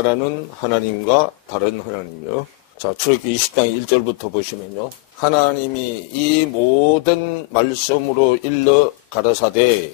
말하는 하나님과 다른 하나님이요. 자, 출애굽기 20장 1절부터 보시면요. 하나님이 이 모든 말씀으로 일러 가라사대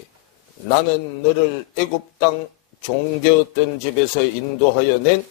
나는 너를 애굽 땅 종되었던 집에서 인도하여 낸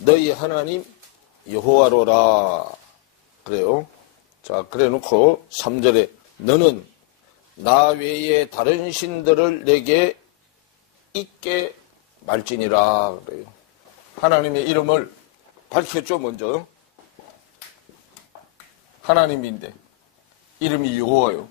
너희 하나님 여호와로라. 그래요. 자, 그래 놓고 3절에 너는 나 외에 다른 신들을 내게 있게 말지니라. 그래요. 하나님의 이름을 밝혔죠, 먼저. 하나님인데 이름이 여호와요.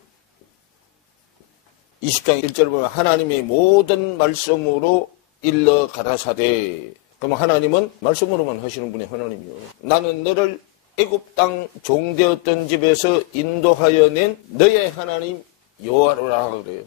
20장 1절 보면 하나님이 모든 말씀으로 일러 가라사대. 그럼 하나님은 말씀으로만 하시는 분이 하나님이요. 나는 너를 애굽 땅 종되었던 집에서 인도하여 낸 너의 하나님 여호와로라 그래요.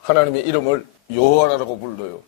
하나님의 이름을 여호와라고 불러요.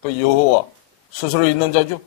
그 여호와 스스로 있는 자죠.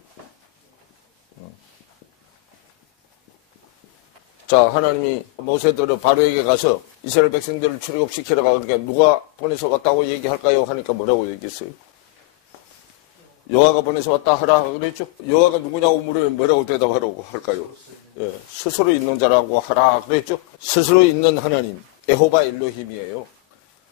자, 하나님이 모세들을 바로에게 가서 이스라엘 백성들을 출애굽시키러 가니까 누가 보내서 왔다고 얘기할까요? 하니까 뭐라고 얘기했어요? 여호와가 보내서 왔다 하라 그랬죠? 여호와가 누구냐고 물으면 뭐라고 대답하라고 할까요? 예, 스스로 있는 자라고 하라 그랬죠? 스스로 있는 하나님, 에호바 엘로힘이에요.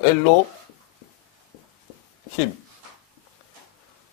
엘로힘,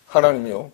하나님이요.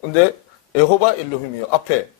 근데 에호바 엘로힘이요. 앞에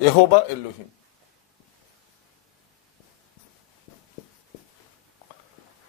에호바 엘로힘.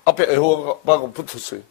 앞에 에호바가 붙었어요.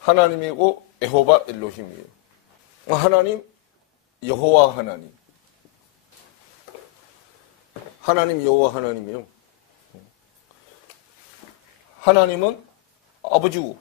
하나님이고 에호바 엘로힘이에요. 하나님, 여호와 하나님. 하나님, 여호와 하나님이요. 하나님은 아버지고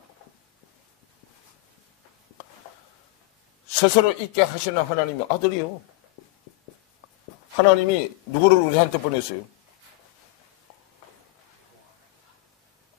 스스로 있게 하시는 하나님이 아들이요. 하나님이 누구를 우리한테 보냈어요?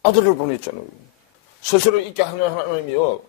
아들을 보냈잖아요. 스스로 있게 하는 하나님이요.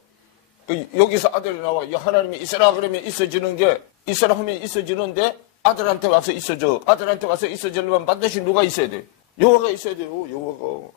여기서 아들이 나와. 이 하나님이 있으라 그러면 있어지는 게 있으라 하면 있어지는데 아들한테 와서 있어져. 아들한테 와서 있어지려면 반드시 누가 있어야 돼? 여호와가 있어야 돼요. 여호와가.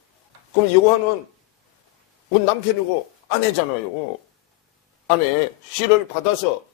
그럼 여호와는 우리 남편이고 아내잖아요. 아내 씨를 받아서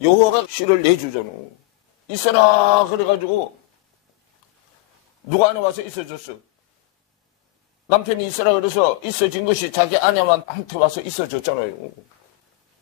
여호와가 씨를 내주잖아. 있어라 그래가지고 누가 안에 와서 있어줬어? 남편이 있으라 그래서 있어진 것이 자기 아내한테 와서 있어졌잖아요.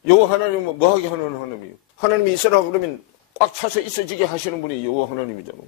여호와 하나님은 뭐하게 하는 하나님이에요? 하나님이 있으라 그러면 꽉 차서 있어지게 하시는 분이 여호와 하나님이잖아요.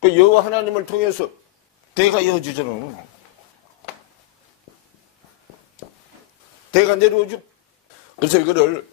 그 여호와 하나님을 통해서 대가 이어지잖아요. 대가 내려오죠. 그래서 이거를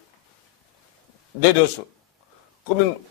내려서 그러면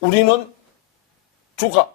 우리는 주가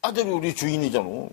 아들이 우리 주인이잖아.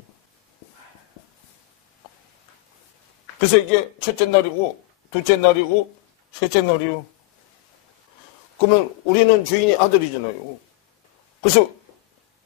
그래서 이게 첫째 날이고 둘째 날이고 셋째 날이요. 그러면 우리는 주인이 아들이잖아요. 그래서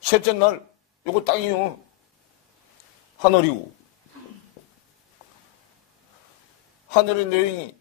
셋째 날 요거 땅이요. 하늘이고 하늘의 내용이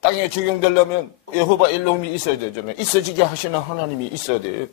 땅에 적용되려면 여호바 엘로힘이 있어야 되잖아요. 있어지게 하시는 하나님이 있어야 돼요.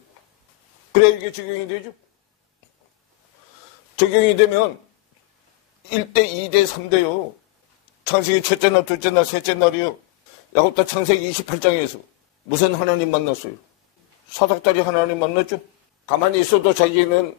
그래야 이게 적용이 되죠. 적용이 되면 1대, 2대, 3대요. 창세기 첫째 날, 둘째 날, 셋째 날이요. 야곱도 창세기 28장에서 무슨 하나님 만났어요? 사닥다리 하나님 만났죠? 가만히 있어도 자기는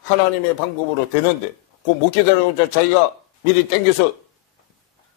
하나님의 방법으로 되는데 그거 못 기다리고 자기가 미리 땡겨서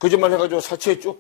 거짓말 해가지고 사치했죠?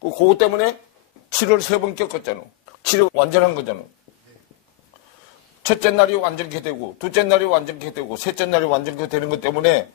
그거 때문에 7월 3번 겪었잖아. 7월 완전한 거잖아. 첫째 날이 완전케 되고 둘째 날이 완전케 되고 셋째 날이 완전케 되는 것 때문에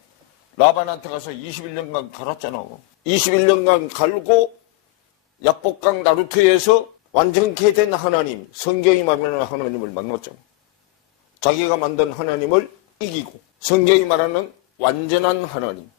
라반한테 가서 21년간 갈았잖아. 21년간 갈고 야복강 나루터에서 완전케 된 하나님, 성경이 말하는 하나님을 만났잖아. 자기가 만든 하나님을 이기고 성경이 말하는 완전한 하나님.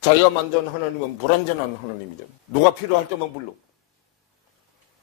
자기가 만든 하나님은 불완전한 하나님이잖아. 누가 필요할 때만 불러.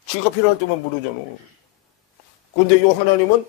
지가 필요할 때만 부르잖아. 그런데 이 하나님은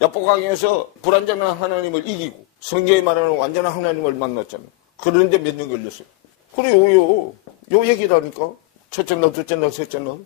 야복강에서 불완전한 하나님을 이기고 성경이 말하는 완전한 하나님을 만났잖아. 그런데 몇 년 걸렸어요. 그래요. 요 얘기라니까. 첫째 날, 둘째 날, 셋째 날.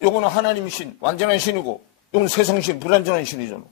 요거는 하나님 신, 완전한 신이고 요건 세상 신, 불완전한 신이잖아.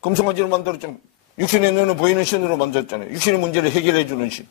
금송아지를 만들었잖아. 육신의 눈은 보이는 신으로 만졌잖아요. 육신의 문제를 해결해 주는 신.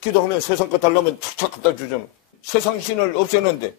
기도하면 세상 것 달라면 착착 갖다 주잖아. 세상 신을 없애는데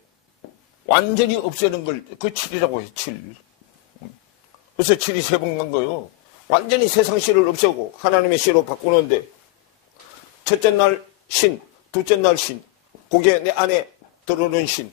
완전히 없애는 걸 그 7이라고 해, 7. 그래서 7이 3번 간 거예요. 완전히 세상 신을 없애고 하나님의 신으로 바꾸는데 첫째 날 신, 둘째 날 신, 그게 내 안에 들어오는 신,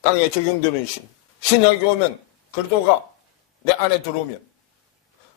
땅에 적용되는 신. 신약에 오면 그리스도가 내 안에 들어오면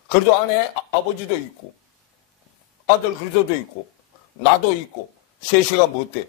그리스도 안에 아버지도 있고 아들 그리스도도 있고 나도 있고 셋이가 뭐 돼?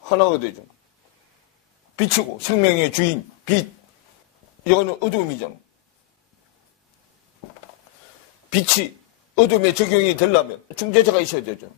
하나가 되죠. 빛이고 생명의 주인 빛. 이거는 어둠이잖아. 빛이 어둠에 적용이 되려면 중재자가 있어야 되죠.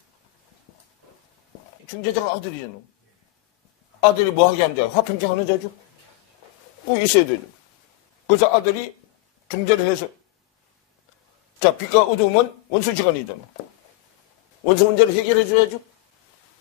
중재자가 아들이잖아. 아들이 뭐 하게 하는 자야? 화평케 하는 자죠. 꼭 있어야 되죠. 그래서 아들이 중재를 해서 자, 빛과 어둠은 원수지간이잖아. 원수 문제를 해결해 줘야죠.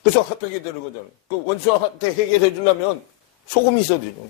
그래서 화평이 되는 거잖아요. 그 원수한테 해결해 주려면 소금이 있어야 되죠.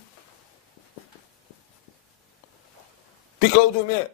빛과 어둠에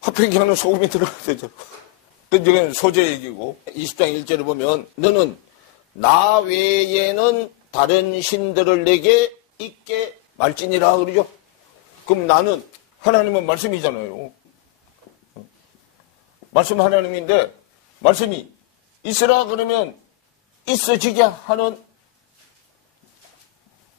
화평케 하는 소금이 들어가야 되죠. 이건 소재 얘기고 20장 1절을 보면 너는 나 외에는 다른 신들을 내게 있게 말지니라 그러죠. 그럼 나는 하나님은 말씀이잖아요. 말씀 하나님인데 말씀이 있으라 그러면 있어지게 하는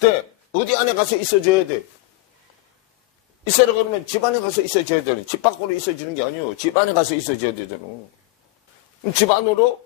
때 어디 안에 가서 있어져야 돼? 있으라 그러면 집 안에 가서 있어져야 되는. 집 밖으로 있어지는 게 아니에요. 집 안에 가서 있어져야 되잖아. 그럼 집 안으로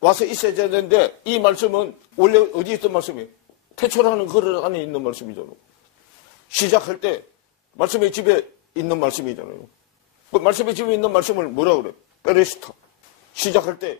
와서 있어져야 되는데 이 말씀은 원래 어디에 있던 말씀이에요? 태초라는 그릇 안에 있는 말씀이잖아. 시작할 때 말씀의 집에 있는 말씀이잖아요. 그 말씀의 집에 있는 말씀을 뭐라 그래? 베레스타. 시작할 때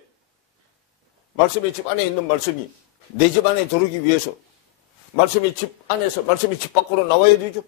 말씀의 집 안에 있는 말씀이 내 집 안에 들어오기 위해서 말씀의 집 안에서 말씀의 집 밖으로 나와야 되죠.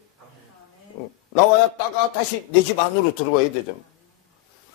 나와야다가 다시 내 집 안으로 들어와야 되잖아.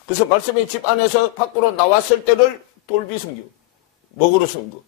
그래서 말씀의 집 안에서 밖으로 나왔을 때를 돌비 성경. 먹으로 성경.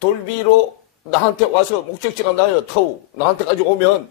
돌비로 나한테 와서 목적지가 나요. 타우. 나한테까지 오면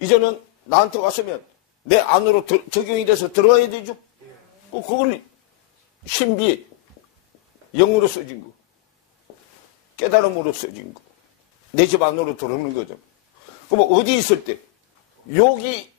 이제는 나한테 왔으면 내 안으로 적용이 돼서 들어와야 되죠. 그걸 신비, 영으로 써진 거. 깨달음으로 써진 거. 내 집 안으로 들어오는 거죠. 그럼 어디 있을 때? 여기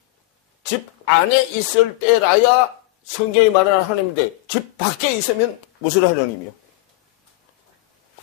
집 안에 있을 때라야 성경이 말하는 하나님인데 집 밖에 있으면 무슨 하나님이요?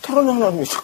다른 하나님이죠.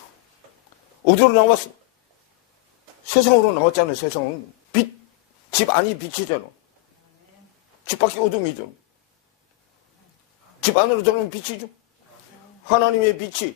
어디로 나왔어? 세상으로 나왔잖아요. 세상은. 빛, 집 안이 빛이잖아. 집 밖에 어둠이죠. 집 안으로 들어오면 빛이죠. 하나님의 빛이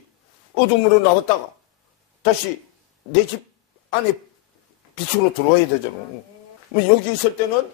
어둠으로 나왔다가 다시 내 집 안에 빛으로 들어와야 되잖아. 여기 있을 때는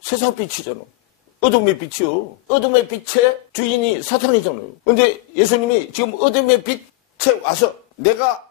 세상 빛이잖아. 어둠의 빛이요. 어둠의 빛의 주인이 사탄이잖아요. 근데 예수님이 지금 어둠의 빛에 와서 내가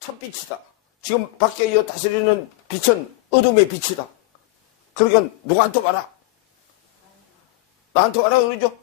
참빛이다. 지금 밖에 이 다스리는 빛은 어둠의 빛이다. 그러니까 누구한테 와라. 나한테 와라 그러죠.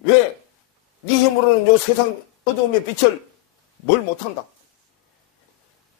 왜? 네 힘으로는 요 세상 어둠의 빛을 뭘 못한다.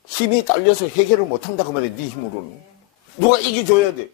힘이 딸려서 해결을 못한다 그 말이야. 네 힘으로는. 누가 이겨줘야 돼.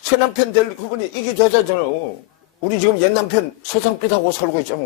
새 남편 될 그분이 이겨줘야 되잖아요. 우리 지금 옛 남편 세상빛하고 살고 있잖아.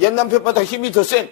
옛 남편보다 힘이 더 센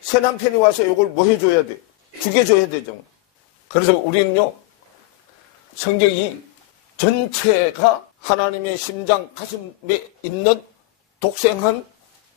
새 남편이 와서 이걸 뭐 해줘야 돼. 죽여줘야 되죠. 그래서 우리는요. 성경이 전체가 하나님의 심장 가슴에 있는 독생한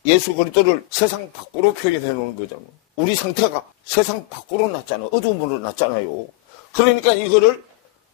예수 그리스도를 세상 밖으로 표현해 놓은 거잖아요. 우리 상태가 세상 밖으로 났잖아요. 어둠으로 났잖아요. 그러니까 이거를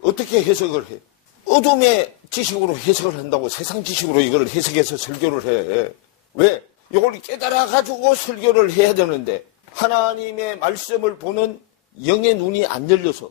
어떻게 해석을 해? 어둠의 지식으로 해석을 한다고 세상 지식으로 이걸 해석해서 설교를 해. 왜? 이걸 깨달아가지고 설교를 해야 되는데 하나님의 말씀을 보는 영의 눈이 안 열려서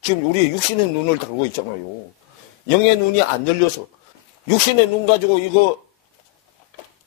지금 우리 육신의 눈을 달고 있잖아요. 영의 눈이 안 열려서 육신의 눈 가지고 이거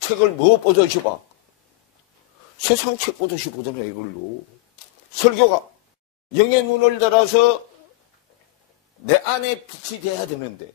책을 뭐 보듯이 봐. 세상 책 보듯이 보잖아요. 이걸로. 설교가 영의 눈을 달아서 내 안에 빛이 돼야 되는데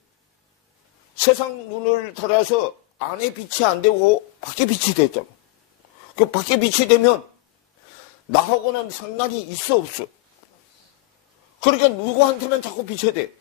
세상 눈을 달아서 안에 빛이 안 되고 밖에 빛이 됐잖아. 그 밖에 빛이 되면 나하고는 상관이 있어 없어? 그러니까 누구한테만 자꾸 비춰야 돼.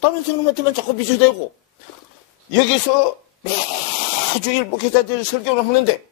다른 사람한테만 자꾸 비춰야 되고, 여기서 매주일 목회자들이 설교를 하는데,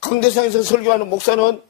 강대상에서 설교하는 목사는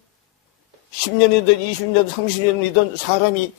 10년이든 20년, 30년이든 사람이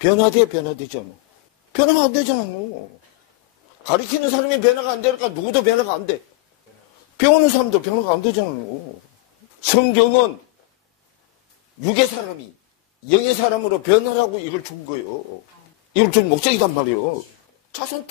변화되지 않아. 변화가 안 되잖아. 가르치는 사람이 변화가 안 되니까 누구도 변화가 안 돼. 배우는 사람도 변화가 안 되잖아. 성경은 육의 사람이 영의 사람으로 변화라고 이걸 준 거예요. 이걸 준 목적이단 말이에요. 자손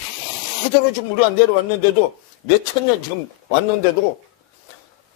대대로 지금 우리 안 내려왔는데도 몇 천 년 지금 왔는데도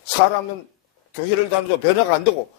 사람은 교회를 다녀도 변화가 안 되고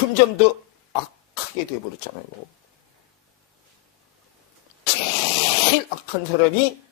점점 더 악하게 되어버렸잖아요. 제일 악한 사람이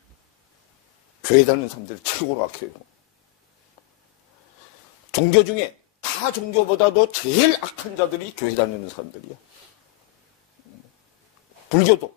교회 다니는 사람들이 최고로 악해요. 종교 중에 타 종교보다도 제일 악한 자들이 교회 다니는 사람들이야. 불교도,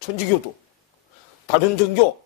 천주교도, 다른 종교,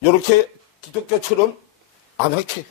이렇게 기독교처럼 안 악해.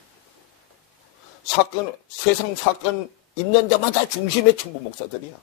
세상 사건 있는 데마다 중심의 천부 목사들이야.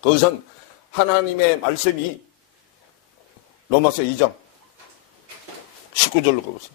그것은 하나님의 말씀이 로마서 2장 19절로 가보세요.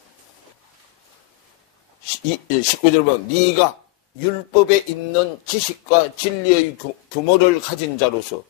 19절 보면 네가 율법에 있는 지식과 진리의 규모를 가진 자로서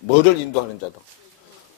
뭐를 인도하는 자다?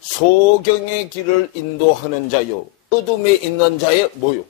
소경의 길을 인도하는 자요. 어둠에 있는 자의 뭐요?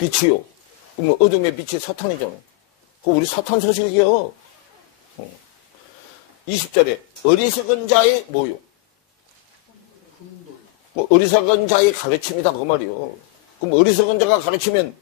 빛이요. 그러면 어둠의 빛이 사탄이잖아요. 그거 우리 사탄 소식이에요. 20절에 어리석은 자의 뭐요? 어리석은 자의 가르침이다 그 말이요. 그럼 어리석은 자가 가르치면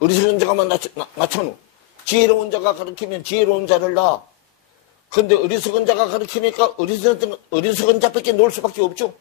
어리석은 자가만 나타나. 지혜로운 자가 가르치면 지혜로운 자를 낳아. 그런데 어리석은 자가 가르치니까 어리석은 자밖에 놓을 수밖에 없죠.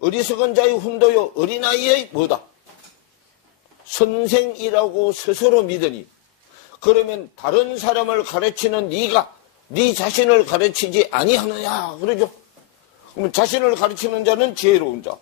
어리석은 자의 훈도요 어린아이의 뭐다? 선생이라고 스스로 믿으니 그러면 다른 사람을 가르치는 네가 네 자신을 가르치지 아니하느냐 그러죠. 그러면 자신을 가르치는 자는 지혜로운 자,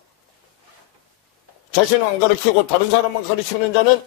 자신을 안 가르치고 다른 사람만 가르치는 자는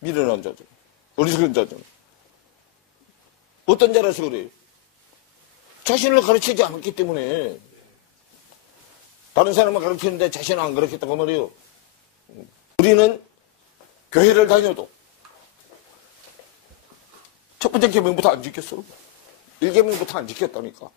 미련한 자죠. 어리석은 자죠. 어떤 자라서 그래요? 자신을 가르치지 않았기 때문에. 다른 사람을 가르치는데 자신은 안 가르쳤다고 말이에요. 우리는 교회를 다녀도 첫 번째 계명부터 안 지켰어. 1계명부터 안 지켰다니까.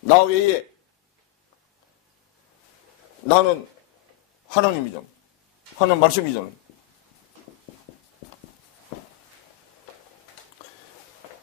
나 외에 나는 하나님이잖아. 하나님 말씀이잖아.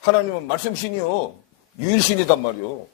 하나님은 말씀신이요. 유일신이단 말이요.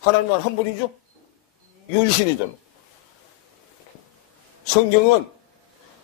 하나님은 한 분이죠. 유일신이잖아. 성경은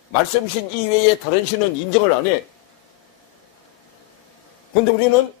말씀신 이외에 다른 신은 인정을 안 해. 그런데 우리는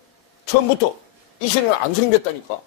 처음부터 이 신을 안 섬겼다니까.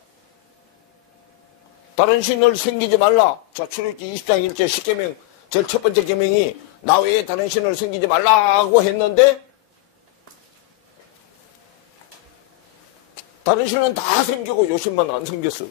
다른 신을 섬기지 말라. 자, 출애굽기 20장 1절 10계명 제일 첫 번째 계명이 나 외에 다른 신을 섬기지 말라고 했는데 다른 신은 다 섬기고 요 신만 안 섬겼어.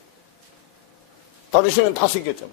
다른 신은 다 섬겼잖아.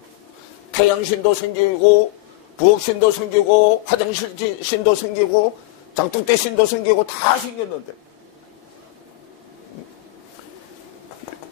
태양신도 섬기고 부엌신도 섬기고 화장실 신도 섬기고 장독대 신도 섬기고 다 섬겼는데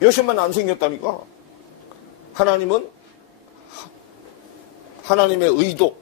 요 신만 안 섬겼다니까. 하나님은 하나님의 의도,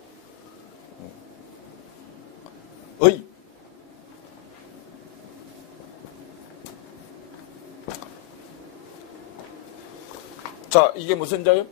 자, 이게 무슨 자요?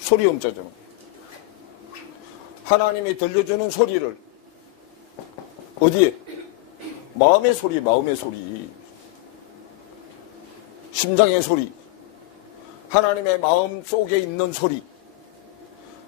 소리음자잖아. 하나님이 들려주는 소리를 어디에? 마음의 소리, 마음의 소리. 심장의 소리. 하나님의 마음 속에 있는 소리.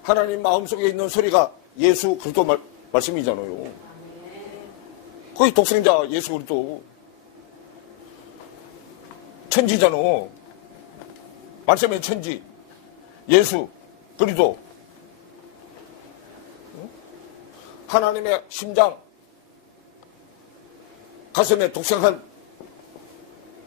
하나님 마음 속에 있는 소리가 예수 그리스도 말씀이잖아요. 거기 독생자 예수 그리스도. 천지잖아. 말씀의 천지. 예수 그리스도. 하나님의 심장. 가슴에 독생한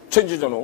천지잖아.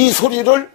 이 소리를,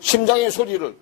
심장의 소리를,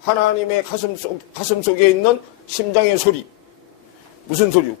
하나님의 가슴 속에 있는 심장의 소리. 무슨 소리요?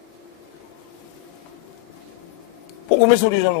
복음의 소리잖아.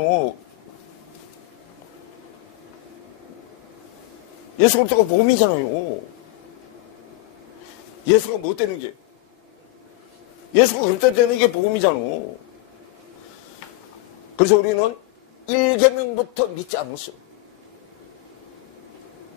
예수 그리스도가 복음이잖아요. 예수가 뭐 되는 게? 예수가 그리스도 되는 게 복음이잖아. 그래서 우리는 1계명부터 믿지 않았어.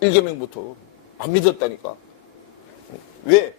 1계명부터 안 믿었다니까. 왜?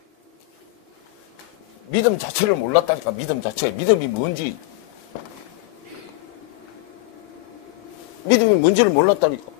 믿음 자체를 몰랐다니까. 믿음 자체. 믿음이 뭔지. 믿음이 뭔지를 몰랐다니까.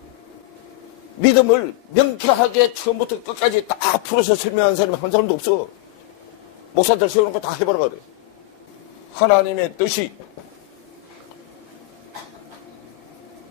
믿음을 명쾌하게 처음부터 끝까지 다 풀어서 설명하는 사람이 한 사람도 없어. 목사들 세워놓고 다 해보라 그래. 하나님의 뜻이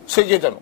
세계잖아.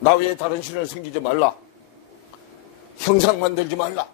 나 외에 다른 신을 섬기지 말라. 형상 만들지 말라.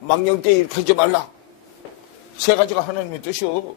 망령되이 일으키지 말라. 세 가지가 하나님의 뜻이요.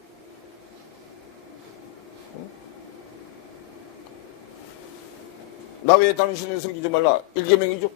나 외에 다른 신을 섬기지 말라. 1계명이죠.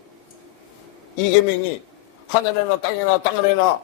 2계명이 하늘에나 땅에나 땅아래나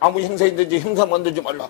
아무 형상이든지 형상 만들지 말라.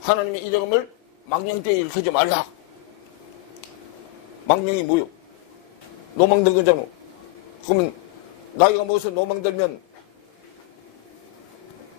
하나님의 이름을 망령되이 일으키지 말라. 망령이 뭐요? 노망든 거잖아. 그러면 나이가 먹어서 노망들면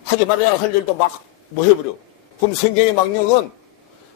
하지 말아야 할 일도 막 뭐 해버려. 그럼 성경의 망령은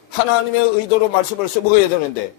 하나님의 의도로 말씀을 써먹어야 되는데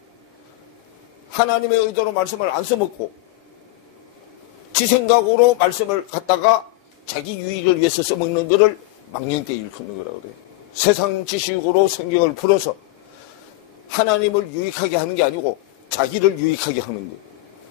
하나님의 의도로 말씀을 안 써먹고 지 생각으로 말씀을 갖다가 자기 유익을 위해서 써먹는 거를 망령되이 일컫는 거라고 그래. 세상 지식으로 성경을 풀어서 하나님을 유익하게 하는 게 아니고 자기를 유익하게 하는 거예요.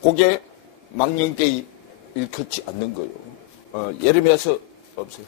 그게 망령되이 일컫지 않는 거예요. 예레미야서 없어요.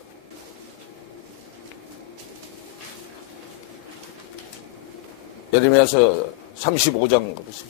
예레미야서 35장 보세요.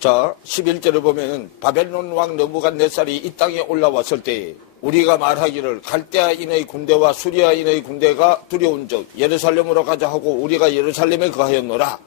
자, 11절을 보면 바벨론 왕 느부갓네살이 이 땅에 올라왔을 때에 우리가 말하기를 갈대아인의 군대와 수리아인의 군대가 두려운 적 예루살렘으로 가자 하고 우리가 예루살렘에 거하였노라.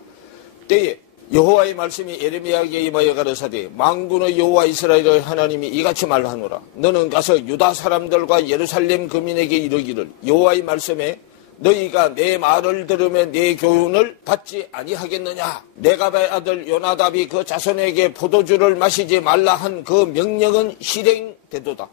때에 여호와의 말씀이 예레미야에게 임하여 가라사대 만군의 여호와 이스라엘의 하나님이 이같이 말하노라. 너는 가서 유다 사람들과 예루살렘 거민에게 이르기를 여호와의 말씀에 너희가 내 말을 들으면 내 교훈을 받지 아니하겠느냐. 네가바의 아들 요나답이 그 자손에게 포도주를 마시지 말라 한 그 명령은 실행되도다.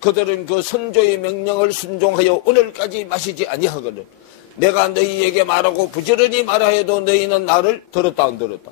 그들은 그 선조의 명령을 순종하여 오늘까지 마시지 아니하거든. 내가 너희에게 말하고 부지런히 말하여도 너희는 나를 들었다 안 들었다.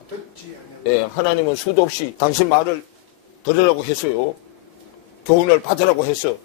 예, 하나님은 수도 없이 당신 말을 들으라고 했어요. 교훈을 받으라고 했어.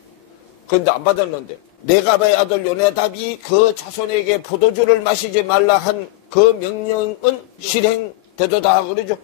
그런데 안 받았는데 네가바의 아들 요나답이 그 자손에게 포도주를 마시지 말라 한 그 명령은 실행되도다 그러죠.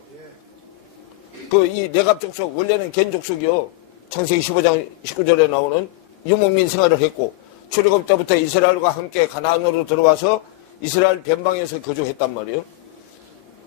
이 네갑 족속 원래는 겐 족속이요. 창세기 15장 19절에 나오는 유목민 생활을 했고 출애굽 때부터 이스라엘과 함께 가나안으로 들어와서 이스라엘 변방에서 거주했단 말이에요.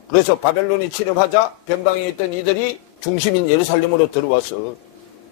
그래서 바벨론이 침입하자 변방에 있던 이들이 중심인 예루살렘으로 들어왔어.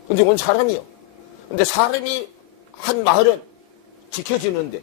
근데 이건 사람이요. 근데 사람이 한 말은 지켜지는데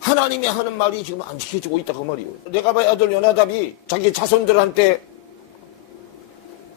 하나님이 하는 말이 지금 안 지켜지고 있다 그 말이에요. 네가바의 아들 요나답이 자기 자손들한테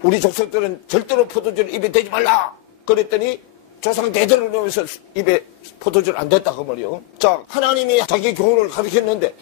우리 족속들은 절대로 포도주를 입에 대지 말라 그랬더니 조상 대대로 놓으면서 입에 포도주를 안 댔다 그 말이에요. 자, 하나님이 자기 교훈을 가르쳤는데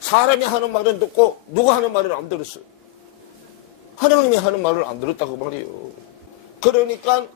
사람이 하는 말은 듣고 누가 하는 말은 안 들었어요. 하나님이 하는 말을 안 들었다 그 말이에요. 그러니까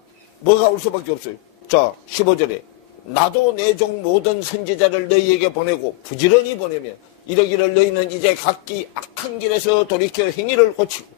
뭐가 올 수밖에 없어요. 자, 15절에 나도 내 종 모든 선지자를 너희에게 보내고 부지런히 보내면 이러기를 너희는 이제 각기 악한 길에서 돌이켜 행위를 고치고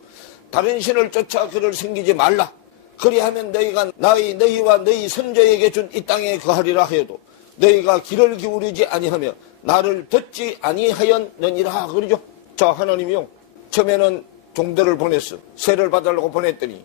다른 신을 쫓아 그를 섬기지 말라. 그리하면 너희가 너희와 너희 선조에게 준 이 땅에 거하리라 하여도 너희가 귀를 기울이지 아니하며 나를 듣지 아니하였느니라 그러죠. 자, 하나님이요. 처음에는 종들을 보냈어. 세를 받으려고 보냈더니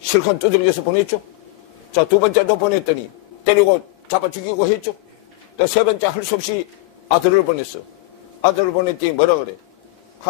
실컷 두들겨서 보냈죠. 자, 두 번째도 보냈더니 때리고 잡아 죽이고 했죠. 또 세 번째 할 수 없이 아들을 보냈어. 아들을 보냈더니 뭐라 그래?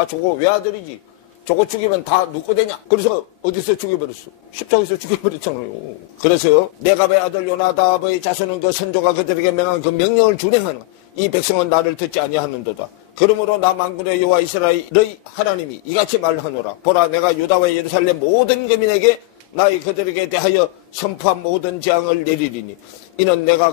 저거 왜 아들이지? 저거 죽이면 다 누구 되냐? 그래서 어디서 죽여버렸어? 십자가에서 죽여버렸잖아요. 그래서 네가바의 아들 요나답의 자손은 그 선조가 그들에게 명한 그 명령을 준행하는 이 백성은 나를 듣지 아니하는도다. 그러므로 나 만군의 여호와 이스라엘의 하나님이 이같이 말하노라. 보라, 내가 유다와 예루살렘 모든 거민에게 나의 그들에게 대하여 선포한 모든 재앙을 내리리니 이는 내가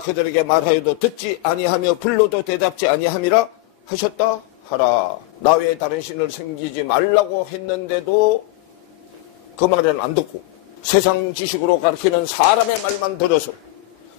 그들에게 말하여도 듣지 아니하며 불러도 대답지 아니함이라 하셨다 하라. 나 외에 다른 신을 섬기지 말라고 했는데도 그 말은 안 듣고 세상 지식으로 가르치는 사람의 말만 들어서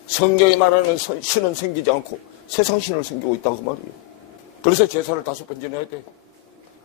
성경이 말하는 신은 섬기지 않고 세상 신을 섬기고 있다고 그 말이에요. 그래서 제사를 5번 지내야 돼.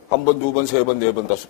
1번, 2번, 3번, 4번, 5번.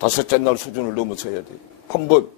5째 날 수준을 넘어서야 돼. 1번,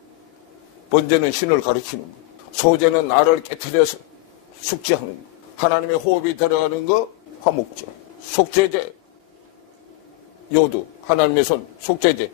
번제는 신을 가리키는 거. 소제는 나를 깨트려서 숙제하는 거. 하나님의 호흡이 들어가는 거, 화목제. 속죄제, 요두. 하나님의 손, 속죄제.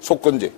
속건제.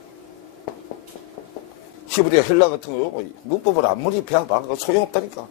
히브리 헬라 같은 거, 문법을 아무리 배워봐. 그거 소용없다니까.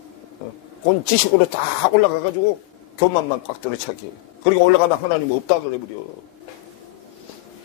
그건 지식으로 다 올라가가지고 교만만 꽉 들어차게. 그리고 올라가면 하나님 없다 그래버려.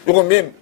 이건 맨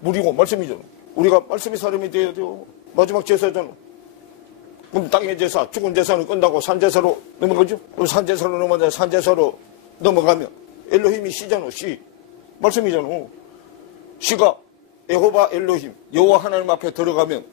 무리고 말씀이잖아. 우리가 말씀의 사람이 돼야 돼요. 마지막 제사잖아. 그럼 땅의 제사, 죽은 제사는 끝나고 산제사로 넘어가죠. 그럼 산제사로 넘어가면 산제사로 넘어가면 엘로힘이 시잖아. 시. 말씀이잖아. 시가 에호바 엘로힘 여호와 하나님 앞에 들어가면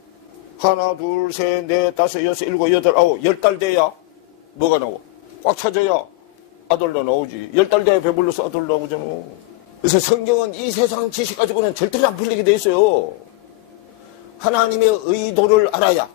하나, 둘, 셋, 넷, 다섯, 여섯, 일곱, 여덟, 아홉 10달 돼야 뭐가 나와? 꽉 차져야 아들로 나오지. 10달 돼야 배불러서 아들로 나오잖아. 그래서 성경은 이 세상 지식 가지고는 절대로 안 풀리게 돼 있어요. 하나님의 의도를 알아야,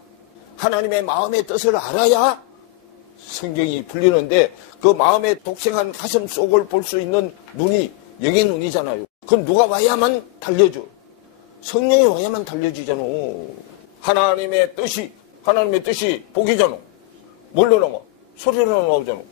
하나님의 마음의 뜻을 알아야 성경이 풀리는데 그 마음의 독생한 가슴 속을 볼 수 있는 눈이 영의 눈이잖아요. 그건 누가 와야만 달려줘. 성령이 와야만 달려지잖아. 하나님의 뜻이 복이잖아. 뭘로 나와? 소리로 나오잖아.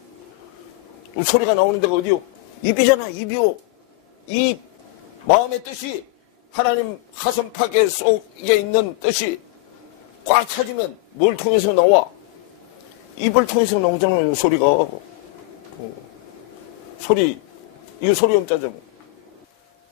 소리가 나오는 데가 어디요? 입이잖아, 입이요. 이 마음의 뜻이 하나님 가슴팍에 속에 있는 뜻이 꽉 차지면 뭘 통해서 나와? 입을 통해서 나오잖아요, 소리가. 소리, 이거 소리음자잖아.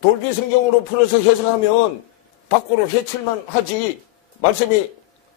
돌비 성경으로 풀어서 해석하면 밖으로 해칠만 하지 말씀이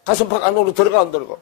가슴팍 안으로 들어가 안 들어가?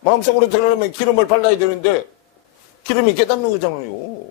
마음속으로 들어가려면 기름을 발라야 되는데 기름이 깨닫는 거잖아요.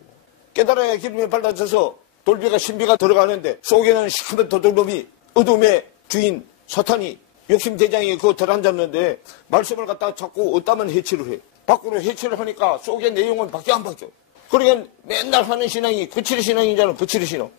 깨달아야 기름이 발라져서 돌비가 신비가 들어가는데 속에는 시커먼 도둑놈이 어둠의 주인 사탄이 욕심대장이 그거 들어앉았는데 말씀을 갖다가 자꾸 어디다만 해치를 해. 밖으로 해치를 하니까 속의 내용은 밖에 안 바뀌어. 그러니까 맨날 하는 신앙이 거칠은 신앙이잖아. 거칠은 신앙.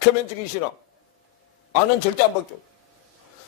표면적인 신앙. 안은 절대 안 바뀌어.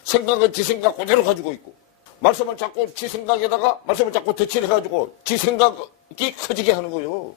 생각은 지 생각 그대로 가지고 있고 말씀을 자꾸 지 생각에다가 말씀을 자꾸 덧칠해가지고 지 생각이 커지게 하는 거예요.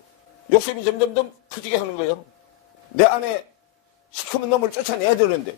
욕심이 점점 커지게 하는 거예요. 내 안에 시커먼 놈을 쫓아내야 되는데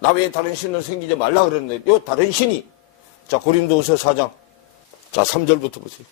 나 외에 다른 신은 생기지 말라 그러는데 요 다른 신이 자 고린도후서 4장 자 3절부터 보세요.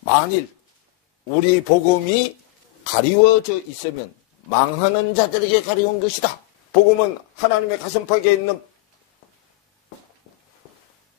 만일 우리 복음이 가리워져 있으면 망하는 자들에게 가리운 것이다. 복음은 하나님의 가슴팍에 있는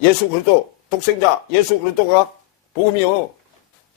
예수 그리스도 독생자 예수 그리스도가 복음이요.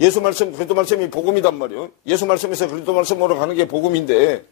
예수 말씀 그리스도 말씀이 복음이단 말이에요. 예수 말씀에서 그리스도 말씀으로 가는 게 복음인데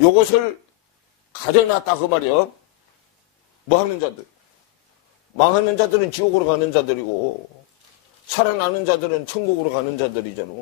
요것을 가려놨다 그 말이에요. 뭐 하는 자들? 망하는 자들은 지옥으로 가는 자들이고 살아나는 자들은 천국으로 가는 자들이잖아.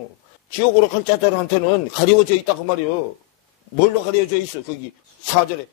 지옥으로 갈 자들한테는 가려워져 있다 그 말이에요. 뭘로 가려져 있어? 거기 4절에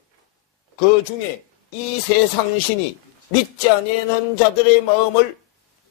그 중에 이 세상 신이 믿지 아니하는 자들의 마음을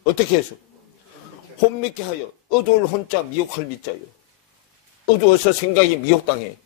어떻게 해서 혼미케 하여 어두울 혼자 미혹할 미자요. 어두워서 생각이 미혹당해.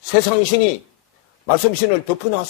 세상 신이 말씀 신을 덮어놔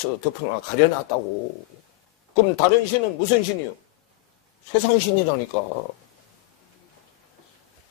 가려놨다고. 그럼 다른 신은 무슨 신이요? 세상 신이라니까.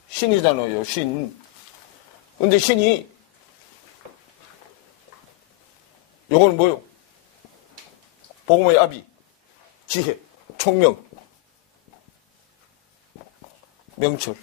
신이잖아요, 신. 근데 신이 요거는 뭐요? 복음의 아비, 지혜, 총명, 명철,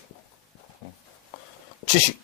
지식.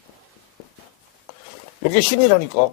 요게 신이라니까.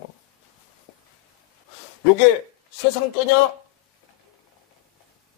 요게 세상 거냐?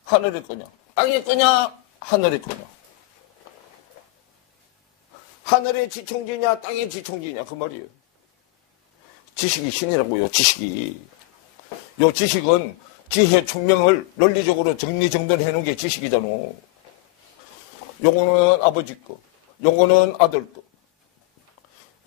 하늘의 거냐? 땅의 거냐? 하늘의 거냐? 하늘의 지총지냐? 땅의 지총지냐? 그 말이에요. 지식이 신이라고요, 지식이. 요 지식은 지혜, 총명을 논리적으로 정리정돈해 놓은 게 지식이잖아. 요거는 아버지 거, 요거는 아들 거,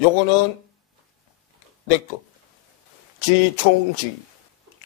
요거는 내 거. 지총지.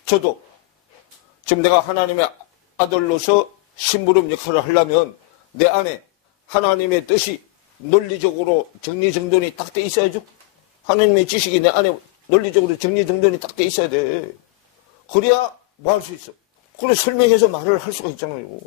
저도 지금 내가 하나님의 아들로서 심부름 역할을 하려면 내 안에 하나님의 뜻이 논리적으로 정리정돈이 딱 돼 있어야죠. 하나님의 지식이 내 안에 논리적으로 정리정돈이 딱 돼 있어야 돼. 그래야 뭐 할 수 있어. 그래 설명해서 말을 할 수가 있잖아요.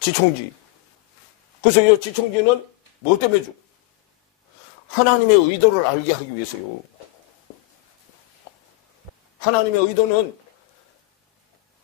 지총지. 그래서 이 지총지는 뭐 때문에 줘? 하나님의 의도를 알게 하기 위해서요. 하나님의 의도는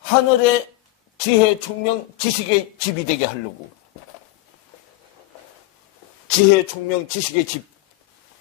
하늘의 지혜, 총명, 지식의 집이 되게 하려고. 지혜, 총명, 지식의 집.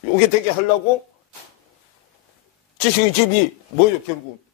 이게 되게 하려고 지식의 집이 뭐예요, 결국?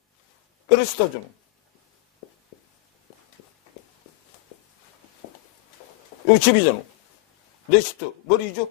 에르스타잖아. 여기 집이잖아. 레시트, 머리죠?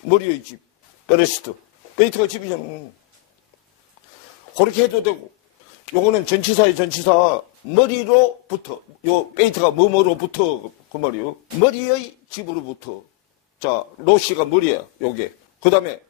머리의 집. 에르스트. 베이트가 집이잖아. 그렇게 해도 되고, 요거는 전치사의 전치사, 머리로부터, 요 베이트가 뭐뭐로부터, 그 말이요. 머리의 집으로부터. 자, 로시가 머리야, 요게. 그 다음에,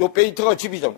요 베이트가 집이잖아.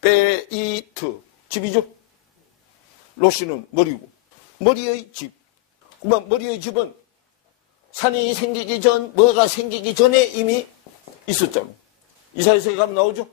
베이트, 집이죠? 로시는 머리고. 머리의 집. 그만 머리의 집은 산이 생기기 전, 뭐가 생기기 전에 이미 있었잖아. 이사야서에 가면 나오죠?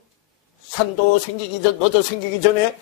산도 생기기 전, 뭐도 생기기 전에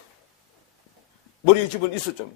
머리의 집은 있었잖아.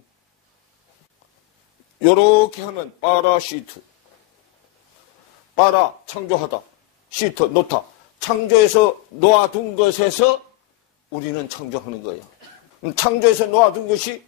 요렇게 하면 빠라 시트. 빠라, 창조하다. 시트, 놓다. 창조해서 놓아둔 것에서 우리는 창조하는 거야. 창조해서 놓아둔 것이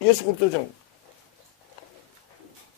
예수 그리스도잖아.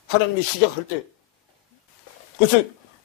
하나님이 시작할 때. 그래서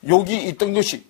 여기 있던 것이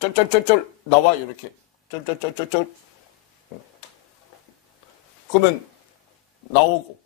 쩔쩔쩔쩔 나와 이렇게 쩔쩔쩔쩔쩔. 그러면 나오고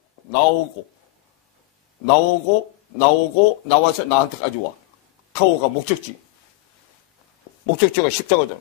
나와서 나한테까지 와. 타오가 목적지. 목적지가 십자가잖아.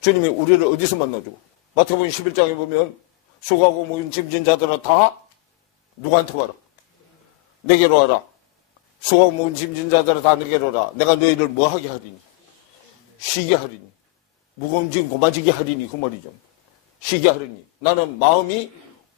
주님이 우리를 어디서 만나줘? 마태복음 11장에 보면 수고하고 모인 짐진 자들아 다 누구한테 와라? 내게로 와라. 수고하고 모인 짐진 자들아 다 내게로 와라. 내가 너희를 뭐 하게 하리니? 쉬게 하리니. 무거운 짐 고만지게 하리니 그 말이죠. 쉬게 하리니. 나는 마음이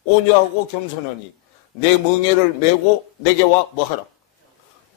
온유하고 겸손하니 내 멍에를 메고 내게 와 뭐 하라?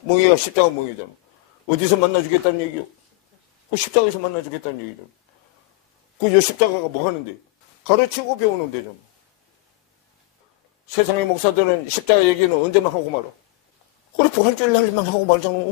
멍에가 십자가 멍에잖아. 어디서 만나주겠다는 얘기요? 그 십자가에서 만나주겠다는 얘기죠. 그 십자가가 뭐 하는데? 가르치고 배우는 데죠. 세상의 목사들은 십자가 얘기는 언제만 하고 말아. 그래 부활절 날만 하고 말잖아.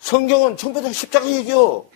성경은 전부 다 십자가 얘기요.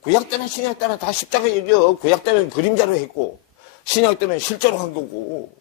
구약 때나 신약 때나 다 십자가 얘기요. 구약 때는 그림자로 했고 신약 때는 실제로 한 거고.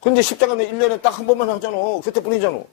근데 십자가는 1년에 딱 한 번만 하잖아. 그때뿐이잖아.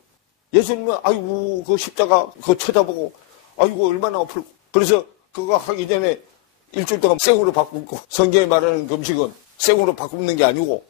예수님은 아이고 그 십자가 그거 쳐다보고 아이고 얼마나 아플고. 그래서 그거 하기 전에 일주일 동안 생으로 바꾸고. 성경에 말하는 금식은 생으로 바꾸는 게 아니고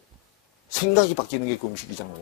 생각이 바뀌는 게 금식이잖아.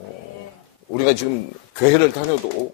우리가 지금 교회를 다녀도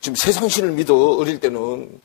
지금 세상신을 믿어. 어릴 때는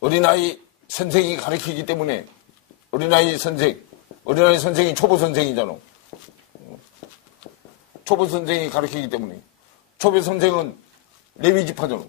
어린아이 선생이 가르치기 때문에 어린아이 선생이 초보 선생이잖아. 초보 선생이 가르치기 때문에 초보 선생은 레위 지파잖아.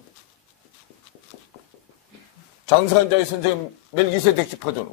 장사한 자의 선생은 멜기세덱 지파잖아.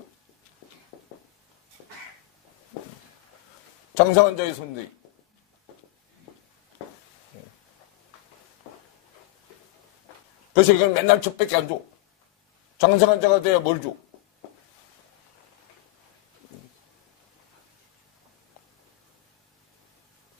장사한 자의 선생. 그래서 이건 맨날 적밖에 안 줘. 장사한 자가 돼야 뭘 줘?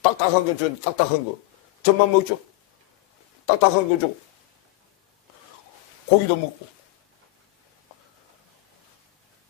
딱딱한 거 줘, 딱딱한 거. 젖만 먹죠? 딱딱한 거 줘. 고기도 먹고.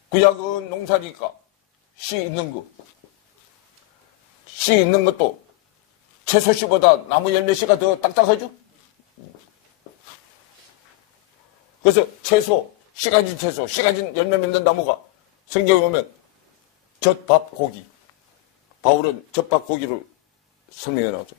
구약은 농사니까 씨 있는 거. 씨 있는 것도 채소 씨보다 나무 열매 씨가 더 딱딱하죠? 그래서 채소, 씨 가진 채소, 씨 가진 열매 맺는 나무가 성경에 보면 젖밥 고기. 바울은 젖밥 고기를 설명해 놨죠.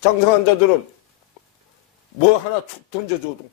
장사한 자들은 뭐 하나 툭 던져줘도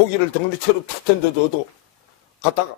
고기를 덩어리채로 툭 던져 넣어도 갖다가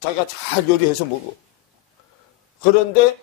자기가 잘 요리해서 먹어. 그런데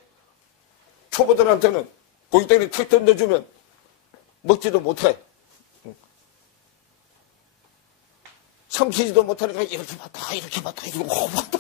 초보들한테는 고기 덩어리 툭 던져주면 먹지도 못해. 삼키지도 못하니까 이렇게 봤다 이렇게 봤다 이렇게 봤다.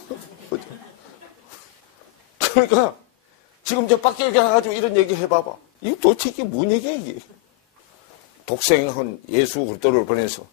그러니까 지금 저 밖에 얘기 가가지고 이런 얘기 해봐봐. 이거 도대체 이게 뭔 얘기야 이게. 독생한 예수 그리스도를 보내서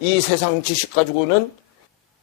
이 세상 지식 가지고는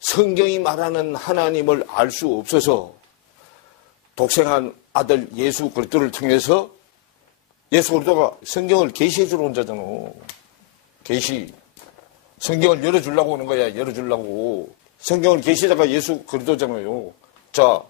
성경이 말하는 하나님을 알 수 없어서 독생한 아들 예수 그리스도를 통해서 예수 그리스도가 성경을 계시해 주러 온 자잖아. 계시. 성경을 열어주려고 오는 거야. 열어주려고. 성경을 계시자가 예수 그리스도잖아요. 자,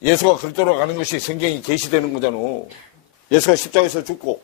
예수가 그리스도로 가는 것이 성경이 계시되는 거잖아. 예수가 십자가에서 죽고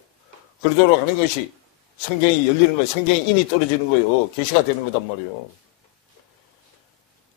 그리스도로 가는 것이 성경이 열리는 거예요. 성경이 인이 떨어지는 거예요. 계시가 되는 거단 말이에요.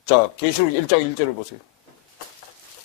자, 계시록 1장 1절을 보세요.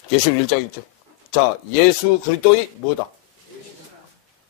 계시록 1장 1절. 자, 예수 그리스도의 뭐다?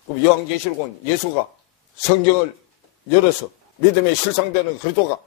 그럼 요한계시록은 예수가 성경을 열어서 믿음에 실상되는 그리스도가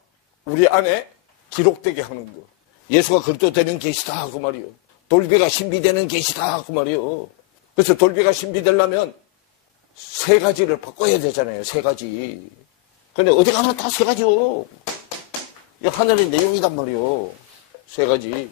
우리 안에 기록되게 하는 거. 예수가 그리스도 되는 계시다 그 말이에요. 돌비가 신비되는 계시다 그 말이에요. 그래서 돌비가 신비되려면 세 가지를 바꿔야 되잖아요. 세 가지. 근데 어디 가나 다 세 가지요. 이 하늘의 내용이단 말이에요. 세 가지.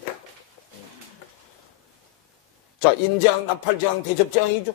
자, 인재앙, 나팔재앙, 대접재앙이죠.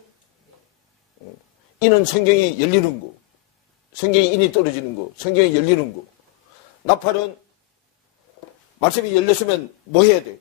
인은 성경이 열리는 거. 성경이 인이 떨어지는 거. 성경이 열리는 거. 나팔은 말씀이 열렸으면 뭐 해야 돼?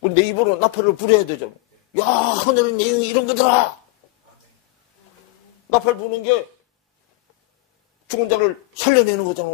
우리 내 입으로 나팔을 불어야 되잖아. 야, 하늘의 내용이 이런 거더라. 나팔 부는 게 죽은 자를 살려내는 거잖아.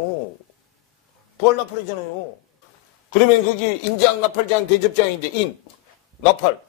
부활 나팔이잖아요. 그러면 거기 인재앙, 나팔재앙, 대접재앙인데 인, 나팔,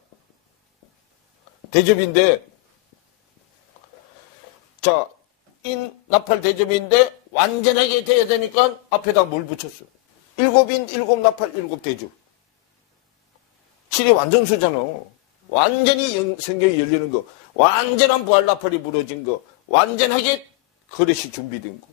대접인데 자, 인, 나팔, 대접인데 완전하게 돼야 되니까 앞에다 뭘 붙였어? 7인, 7나팔, 7대접. 7이 완전수잖아. 완전히 성경이 열리는 거. 완전한 부활 나팔이 무너진 거. 완전하게 그릇이 준비된 거.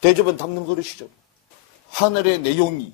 대접은 담는 그릇이죠. 하늘의 내용이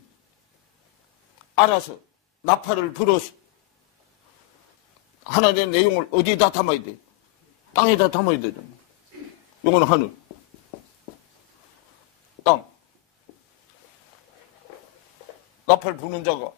알아서 나팔을 불어서 하늘의 내용을 어디다 담아야 돼? 땅에다 담아야 되잖아. 이거는 하늘, 땅. 나팔 부는 자가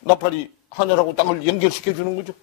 나팔이 하늘하고 땅을 연결시켜 주는 거죠.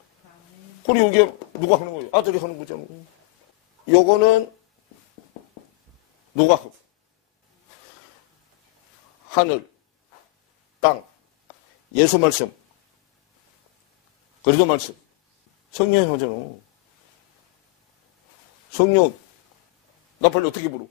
그리고 이게 누가 하는 거예요? 아들이 하는 거잖아요. 요거는 누가 하고? 하늘, 땅, 예수 말씀, 그리스도 말씀, 성령이 하잖아. 성령, 나팔 어떻게 부르?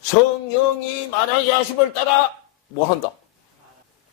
성령이 말하게 하심을 따라 뭐 한다?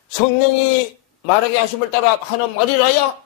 성령이 말하게 하심을 따라 하는 말이라야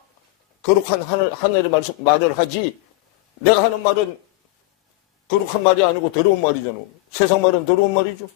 거룩한 하늘의 말을 하지. 내가 하는 말은 거룩한 말이 아니고 더러운 말이잖아. 세상 말은 더러운 말이죠.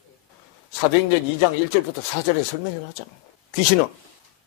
사도행전 2장 1절부터 4절에 설명을 하잖아. 귀신아,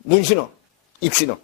눈신아, 입신아.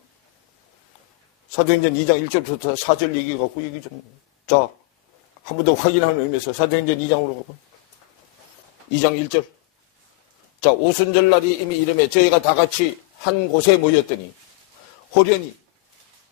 사도행전 2장 1절부터 4절 얘기 갖고 얘기 좀. 자, 한 번 더 확인하는 의미에서 사도행전 2장으로 가봐. 2장 1절. 자, 오순절날이 이미 이름에 저희가 다 같이 한 곳에 모였더니 호련히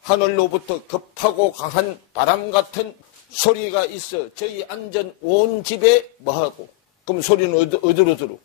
하늘로부터 급하고 강한 바람 같은 소리가 있어 저희 앉은 온 집에 뭐하고. 그럼 소리는 어디로 들어?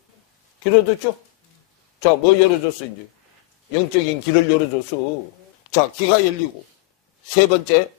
길을 듣죠? 자, 뭐 열어줬어 이제? 영적인 길을 열어줬어. 자, 귀가 열리고. 세 번째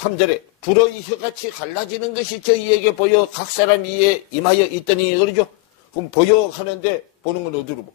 3절에 불의 혀같이 갈라지는 것이 저희에게 보여 각 사람 위에 임하여 있더니 그러죠. 그럼 보여 하는데 보는 건 어디로 봐?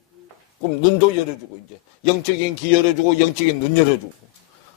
그럼 눈도 열어주고 이제 영적인 귀 열어주고 영적인 눈 열어주고.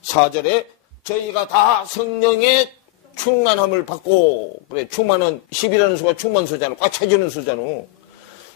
4절에 저희가 다 성령의 충만함을 받고. 그래, 충만은 10이라는 수가 충만수잖아. 꽉 차지는 수잖아.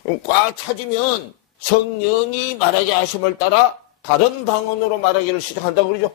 그럼 꽉 차지면 성령이 말하게 하심을 따라 다른 방언으로 말하기를 시작한다고 그러죠.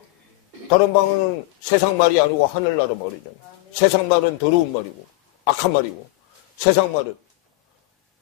다른 방언은 세상 말이 아니고 하늘나라 말이잖아. 세상 말은 더러운 말이고 악한 말이고, 세상 말은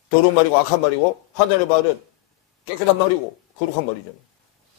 더러운 말이고 악한 말이고, 하늘의 말은 깨끗한 말이고 거룩한 말이잖아.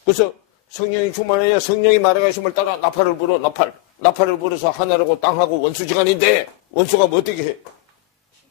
그래서 성령이 충만해야 성령이 말하게 하심을 따라 나팔을 불어. 나팔 나팔을 불어서 하나라고 땅하고 원수지간인데 원수가 뭐 어떻게 해?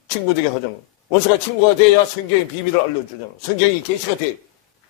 친구 되게 하잖아. 원수가 친구가 돼야 성경의 비밀을 알려주잖아. 성경이 계시가 돼.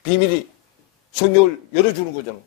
비밀이 성경을 열어주는 거잖아.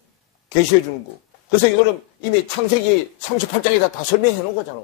계시해 주는 거. 그래서 이거는 이미 창세기 38장에 다 설명해 놓은 거잖아.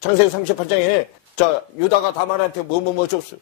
창세기 38장에 자 유다가 다말한테 뭐뭐 줬어.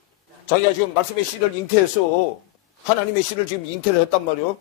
자기가 지금 말씀의 씨를 잉태해서 하나님의 씨를 지금 잉태를 했단 말이요.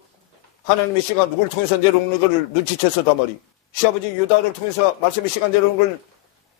하나님의 씨가 누굴 통해서 내려오는 것을 눈치챘었단 말이. 시아버지 유다를 통해서 말씀의 씨가 내려오는 걸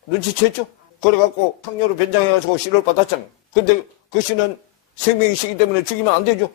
눈치챘죠. 그래갖고 상녀로 변장해가지고 씨를 받았잖아. 근데 그 씨는 생명의 씨기 때문에 죽이면 안 되죠.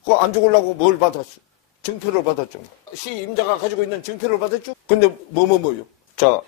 그거 안 죽으려고 뭘 받았어? 증표를 받았죠. 씨 임자가 가지고 있는 증표를 받았죠. 근데 뭐요? 자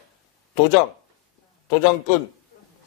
도장끈,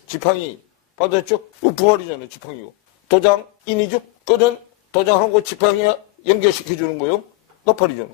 지팡이 받았죠. 부활이잖아요. 지팡이고. 도장인이죠. 끈은 도장하고 지팡이 연결시켜주는 거요. 나팔이잖아.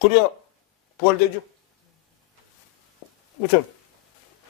그래야 부활되죠. 그렇죠.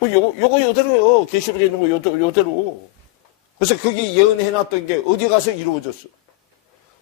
요거 요대로요. 계시록에 있는 거 요대로. 그래서 그게 예언해놨던 게 어디 가서 이루어졌어.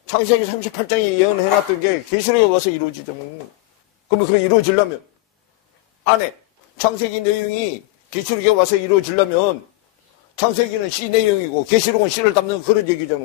창세기 38장에 예언해놨던 게 계시록에 와서 이루어지잖아. 그러면 그게 이루어지려면 안에 창세기 내용이 계시록에 와서 이루어지려면 창세기는 씨 내용이고 계시록은 씨를 담는 그런 얘기잖아.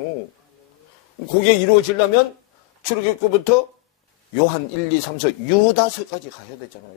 그게 이루어지려면 출애굽부터 요한 1, 2, 3서 유다서까지 가야 되잖아요.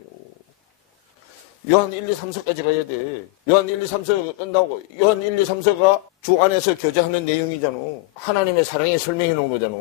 요한 1, 2, 3서까지 가야 돼. 요한 1, 2, 3서가 끝나고 요한 1, 2, 3서가 주 안에서 교제하는 내용이잖아. 하나님의 사랑에 설명해 놓은 거잖아.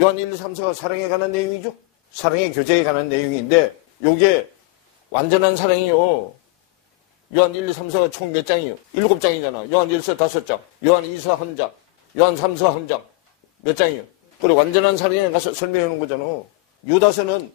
요한 1, 2, 3서가 사랑에 관한 내용이죠. 사랑의 교제에 관한 내용인데 요게 완전한 사랑이요. 요한 1, 2, 3서가 총 몇 장이요? 7장이잖아. 요한 1서 5장, 요한 2서 1장, 요한 3서 1장. 몇 장이요? 그래 완전한 사랑에 가서 설명해 놓은 거잖아. 유다서는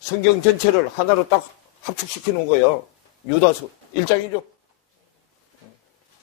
성경 전체를 하나로 딱 합축시켜 놓은 거예요. 유다서 1장이죠.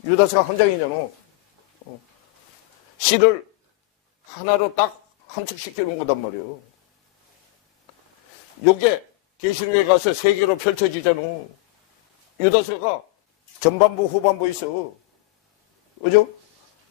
유다서가 한 장이잖아. 시를 하나로 딱 함축시켜 놓은 거단 말이에요. 요게 계시록에 가서 세 개로 펼쳐지잖아. 유다서가 전반부 후반부 있어. 그죠?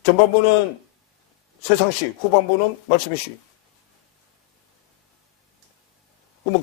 전반부는 세상시, 후반부는 말씀의 시. 그러면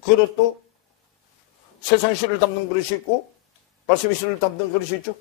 그릇도 세상시를 담는 그릇이 있고 말씀의 시를 담는 그릇이 있죠.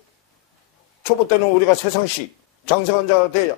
초보 때는 우리가 세상시, 장성한 자가 돼야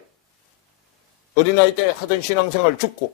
어린아이 때 하던 신앙생활 죽고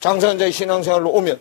장성한 자의 신앙생활로 오면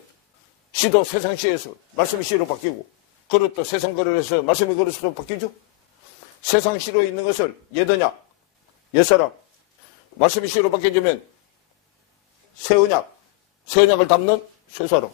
시도 세상시에서 말씀의 시로 바뀌고 그릇도 세상 그릇에서 말씀의 그릇으로 바뀌죠. 세상시로 있는 것을 옛언약, 옛사람, 말씀의 시로 바뀌어지면 새언약을 담는 새사람.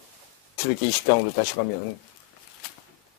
출애굽기 20장으로 다시 가면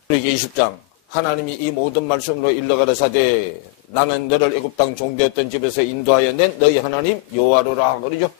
출애굽기 20장 하나님이 이 모든 말씀으로 일러가라사대 나는 너를 애굽 땅 종되었던 집에서 인도하여 낸 너희 하나님 여호와로라 그러죠.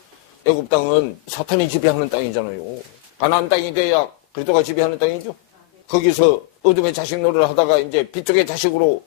애굽 땅은 사탄이 지배하는 땅이잖아요. 가나안 땅이 돼야 그리스도가 지배하는 땅이죠. 거기서 어둠의 자식 노릇을 하다가 이제 빛 쪽의 자식으로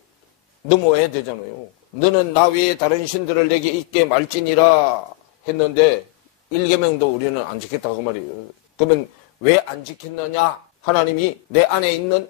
넘어와야 되잖아요. 너는 나 외에 다른 신들을 내게 있게 말지니라 했는데 1계명도 우리는 안 지켰다고 말이에요. 그러면 왜 안 지켰느냐? 하나님이 내 안에 있는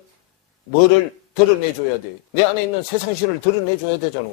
뭐를 드러내줘야 돼. 내 안에 있는 세상신을 드러내줘야 되잖아.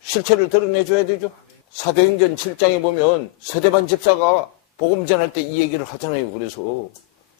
실체를 드러내줘야 되죠. 사도행전 7장에 보면 서대반 집사가 복음 전할 때 이 얘기를 하잖아요. 그래서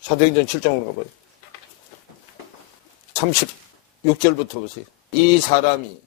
사도행전 7장으로 가봐요. 36절부터 보세요. 이 사람이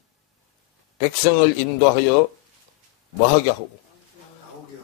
백성을 인도하여 뭐하게 하고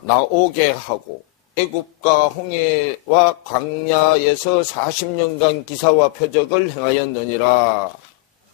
나오게 하고 애굽과 홍해와 광야에서 40년간 기사와 표적을 행하였느니라.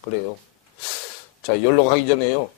그래요. 자, 여기로 가기 전에요.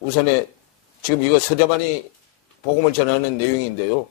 우선에 지금 이거 서대반이 복음을 전하는 내용인데요.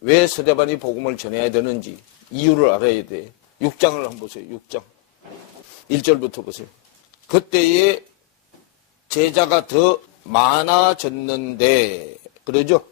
왜 서대반이 복음을 전해야 되는지 이유를 알아야 돼. 6장을 한번 보세요. 6장. 1절부터 보세요. 그때에 제자가 더 많아졌는데 그러죠?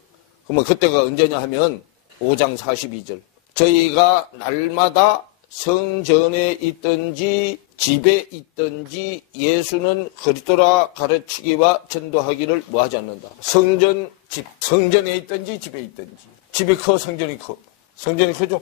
그러면 그때가 언제냐 하면 5장 42절. 저희가 날마다 성전에 있든지 집에 있든지 예수는 그리스도라 가르치기와 전도하기를 뭐하지 않는다. 성전, 집. 성전에 있든지 집에 있든지. 집이 커, 성전이 커. 성전이 크죠?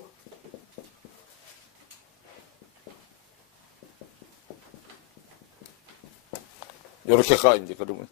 요렇게 가, 이제, 그러면.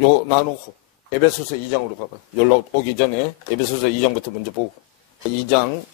요, 나누고. 에베소서 2장으로 가봐. 연락 오기 전에 에베소서 2장부터 먼저 보고. 2장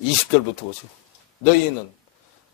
20절부터 보세요. 너희는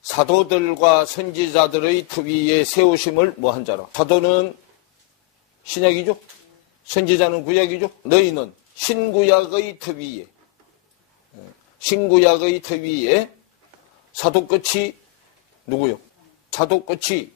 사도들과 선지자들의 터 위에 세우심을 뭐한 자라. 사도는 신약이죠. 선지자는 구약이죠. 너희는 신구약의 터 위에, 신구약의 터 위에 사도 끝이 누구요? 사도 끝이,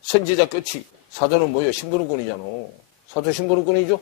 선지자 끝이. 사도는 뭐예요? 심부름꾼이잖아. 사도 심부름꾼이죠.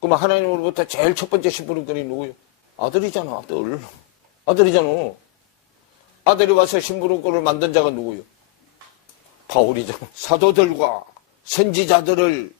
그럼 하나님으로부터 제일 첫 번째 심부름꾼이 누구요? 아들이잖아. 아들이잖아. 아들이 와서 심부름꾼을 만든 자가 누구요? 바울이잖아. 사도들과 선지자들을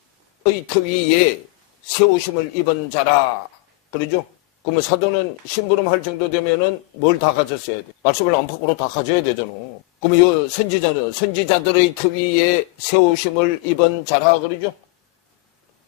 의 터 위에 세우심을 입은 자라. 그러죠? 그러면 사도는 심부름 할 정도 되면은 뭘 다 가졌어야 돼? 말씀을 안팎으로 다 가져야 되잖아. 그러면 이 선지자는 선지자들의 터 위에 세우심을 입은 자라. 그러죠?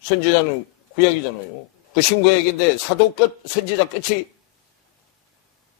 선지자는 구약이잖아요. 그 신구약인데 사도 끝, 선지자 끝이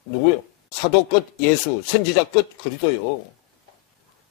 누구요? 사도 끝 예수, 선지자 끝 그리스도요.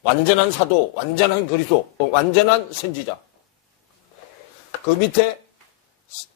완전한 사도, 완전한 그리스도, 완전한 선지자. 그 밑에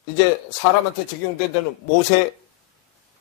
이제 사람한테 적용되는 모세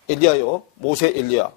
엘리야요. 모세 엘리야.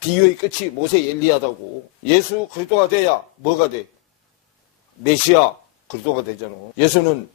비유의 끝이 모세 엘리야다고. 예수 그리스도가 돼야 뭐가 돼? 메시아 그리스도가 되잖아. 예수는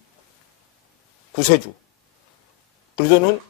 구세주. 그리스도는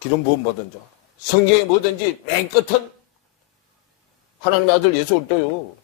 기름 부음 받은 자. 성경에 뭐든지 맨 끝은 하나님의 아들 예수 그리스도요.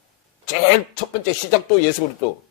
제일 첫 번째 시작도 예수 그리스도.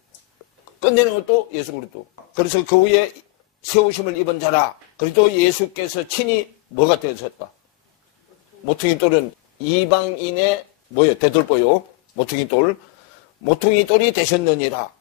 끝내는 것도 예수 그리스도. 그래서 그 위에 세우심을 입은 자라. 그리스도 예수께서 친히 뭐가 되셨다? 모퉁이 돌은 이방인의 뭐예요? 대들보요. 모퉁이 돌. 모퉁이 돌이 되셨느니라.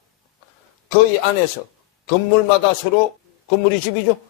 그 안에서 건물마다 서로, 건물이 집이죠.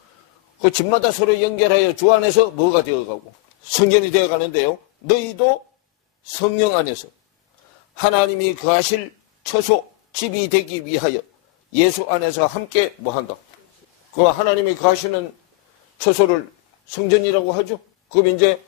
그 집마다 서로 연결하여 주 안에서 뭐가 되어가고 성전이 되어가는데요. 너희도 성령 안에서 하나님이 거하실 처소, 집이 되기 위하여 예수 안에서 함께 뭐한다? 그 하나님이 거하시는 처소를 성전이라고 하죠. 그럼 이제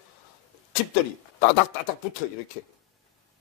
집들이 따닥따닥 붙어 이렇게.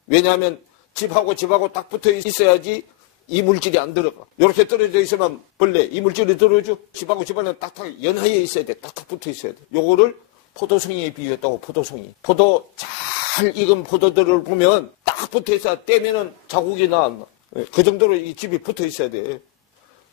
왜냐하면 집하고 집하고 딱 붙어 있어야지 이물질이 안 들어가. 이렇게 떨어져 있으면 벌레 이물질이 들어오죠. 집하고 집안은 딱딱 연하여 있어야 돼. 딱딱 붙어 있어야 돼. 요거를 포도송이에 비유했다고. 포도송이. 포도 잘 익은 포도들을 보면 딱 붙어 있어야 떼면은 자국이 나 안 나. 그 정도로 이 집이 붙어 있어야 돼.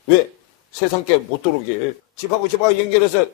왜? 세상께 못 들어오게. 집하고 집하고 연결해서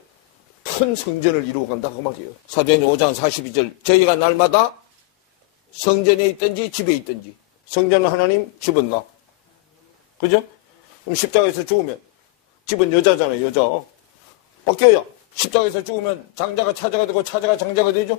큰 성전을 이루어간다 그 말이에요. 사도행전 5장 42절. 저희가 날마다 성전에 있든지 집에 있든지. 성전은 하나님, 집은 나. 그죠? 그럼 십자가에서 죽으면 집은 여자잖아요. 여자. 바뀌어야. 십자가에서 죽으면 장자가 차자가 되고 차자가 장자가 되죠?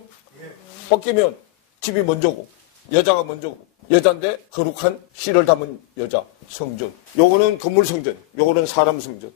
바뀌면 집이 먼저고 여자가 먼저고. 여자인데 거룩한 씨를 담은 여자. 성전. 요거는 건물 성전. 요거는 사람 성전.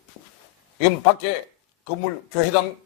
이건 밖에 건물 교회당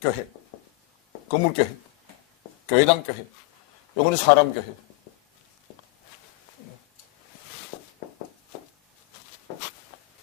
교회. 건물 교회. 교회당 교회. 요거는 사람 교회.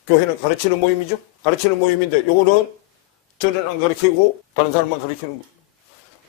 교회는 가르치는 모임이죠. 가르치는 모임인데 요거는 저는 안 가르치고 다른 사람만 가르치는 거.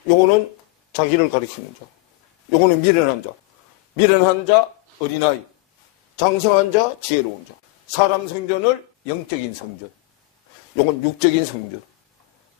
요거는 자기를 가르치는 자. 요거는 미련한 자. 미련한 자 어린아이. 장성한 자 지혜로운 자. 사람 성전을 영적인 성전. 요건 육적인 성전.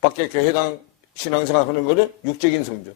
밖에 교회당 신앙생활하는 거는 육적인 성전.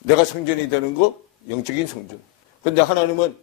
내가 성전이 되는 거 영적인 성전. 근데 하나님은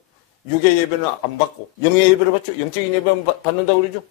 육의 예배는 안 받고 영의 예배를 받죠. 영적인 예배는 받는다고 그러죠.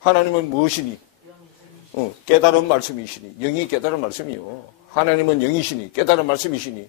하나님은 무엇이니? 깨달은 말씀이시니. 영이 깨달은 말씀이요. 하나님은 영이시니 깨달은 말씀이시니.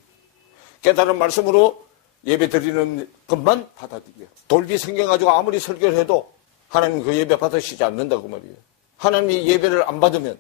깨달은 말씀으로 예배 드리는 것만 받아들여요. 돌비 성경 가지고 아무리 설교를 해도 하나님 그 예배 받으시지 않는다고 말이에요. 하나님이 예배를 안 받으면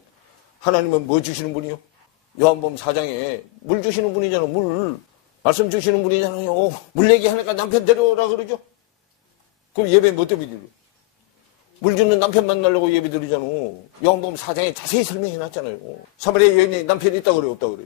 하나님은 뭐 주시는 분이요? 요한복음 4장에 물 주시는 분이잖아요. 물. 말씀 주시는 분이잖아요. 물 얘기하니까 남편 데려오라 그러죠? 그럼 예배 뭐 때문에 드려요? 물 주는 남편 만나려고 예배 드리잖아. 요한복음 4장에 자세히 설명해 놨잖아요. 사마리아 여인이 남편이 있다 그래, 없다 그래?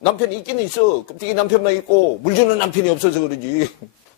남편이 있기는 있어. 껍데기 남편만 있고 물 주는 남편이 없어서 그러지.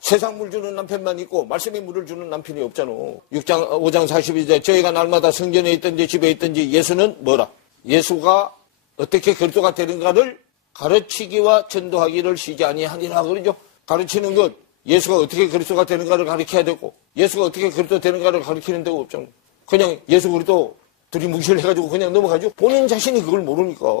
세상 물 주는 남편만 있고 말씀의 물을 주는 남편이 없잖아. 5장 42절 저희가 날마다 성전에 있든지 집에 있든지 예수는 뭐라? 예수가 어떻게 그리스도가 되는가를 가르치기와 전도하기를 쉬지 아니하니라 그러죠. 가르치는 것, 예수가 어떻게 그리스도가 되는가를 가르쳐야 되고 예수가 어떻게 그리스도 되는가를 가르치는 데가 없잖아. 그냥 예수 그리스도 두리뭉실 해가지고 그냥 넘어가죠. 본인 자신이 그걸 모르니까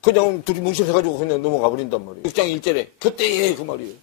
그냥 두리뭉실 해가지고 그냥 넘어가 버린단 말이에요. 6장 1절에 그때에 그 말이에요.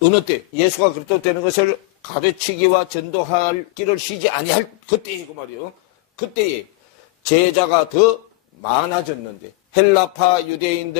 어느 때 예수가 그리스도 되는 것을 가르치기와 전도할 길을 쉬지 아니할 그때에 그 말이에요. 그때에 제자가 더 많아졌는데 헬라파 유대인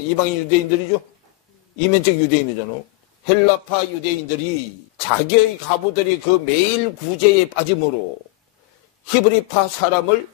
이방인 유대인들이죠. 이면적 유대인이잖아. 헬라파 유대인들이 자기의 가부들이 그 매일 구제에 빠짐으로 히브리파 사람을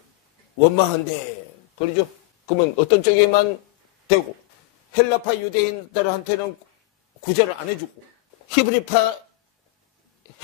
원망한대. 그러죠? 그러면 어떤 쪽에만 되고 헬라파 유대인들한테는 구제를 안 해주고 히브리파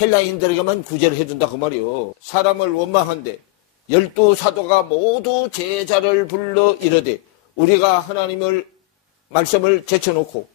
헬라인들에게만 구제를 해준다 그 말이요. 사람을 원망한대. 12사도가 모두 제자를 불러 이르되 우리가 하나님을 말씀을 제쳐놓고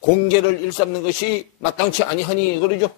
공개를 일삼는 것이 마땅치 아니하니 그러죠.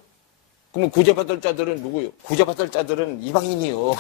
그러면 구제받을 자들은 누구요? 구제받을 자들은 이방인이요.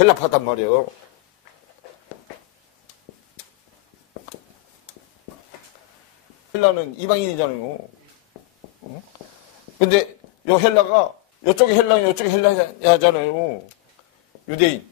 헬라파단 말이에요. 헬라는 이방인이잖아요. 근데 요 헬라가 요쪽에 헬라는 요쪽에 헬라잖아요. 유대인,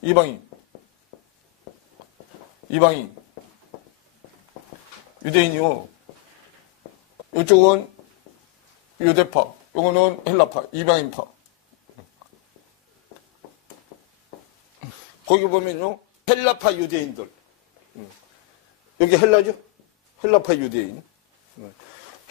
이방인, 유대인이요. 이쪽은 유대파, 요거는 헬라파, 이방인파. 거기 보면요, 헬라파 유대인들. 여기 헬라죠? 헬라파 유대인.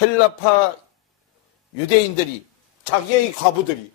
헬라파 유대인들이 자기의 가부들이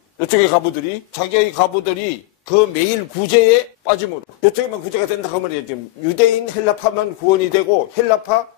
자기의 가부들이 그 매일 구제에 빠짐으로 이쪽에만 구제가 된다 하면 지금 유대인 헬라파만 구원이 되고 헬라파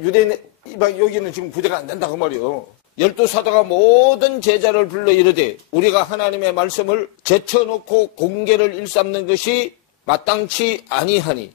유대인 이방 여기는 지금 구제가 안 된다 그 말이에요. 12사도가 모든 제자를 불러 이르되 우리가 하나님의 말씀을 제쳐놓고 공개를 일삼는 것이 마땅치 아니하니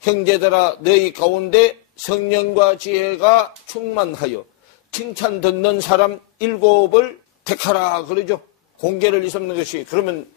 형제들아 너희 가운데 성령과 지혜가 충만하여 칭찬 듣는 사람 7을 택하라 그러죠. 공개를 일삼는 것이. 그러면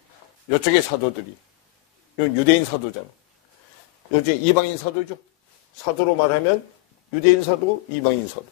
이쪽의 사도들이 이건 유대인 사도잖아. 요즘 이방인 사도죠. 사도로 말하면 유대인 사도, 이방인 사도.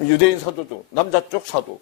유대인 사도도 남자 쪽 사도,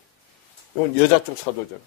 이건 여자 쪽 사도잖아.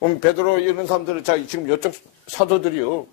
그럼 베드로 이런 사람들은 자 지금 이쪽 사도들이요.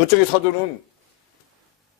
이쪽의 사도는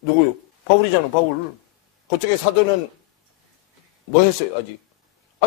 누구요? 바울이잖아, 바울. 그쪽의 사도는 뭐 했어요, 아직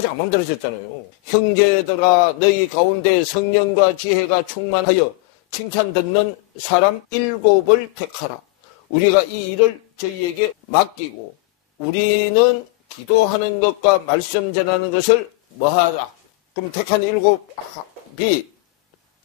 안 만들어졌잖아요. 형제들아, 너희 가운데 성령과 지혜가 충만하여 칭찬 듣는 사람 7을 택하라. 우리가 이 일을 저희에게 맡기고 우리는 기도하는 것과 말씀 전하는 것을 뭐하라. 그럼 택한 7이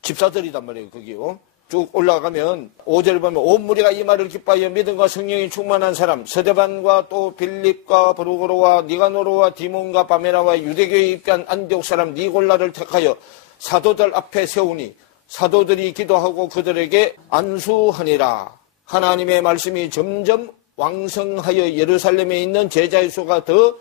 집사들이단 말이에요, 거기요. 쭉 올라가면 5절 보면 온 무리가 이 말을 기뻐하여 믿음과 성령이 충만한 사람 스데반과 또 빌립과 브루고로와 니가노로와 디몬과 바메나와 유대교에 입교한 안디옥 사람 니골라를 택하여 사도들 앞에 세우니 사도들이 기도하고 그들에게 안수하니라. 하나님의 말씀이 점점 왕성하여 예루살렘에 있는 제자의 수가 더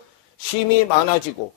심히 많아지고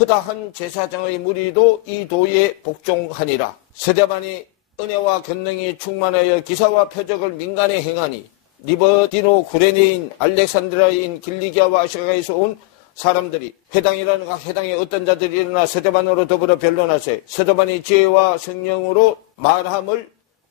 허다한 제사장의 무리도 이 도에 복종하니라. 스데반이 은혜와 권능이 충만하여 기사와 표적을 민간에 행하니 리버디노 구레네인 알렉산드라인 길리기아와 아시아에서 온 사람들이 회당이라는 각 회당에 어떤 자들이 일어나 스데반으로 더불어 변론하세. 스데반이 지혜와 성령으로 말함을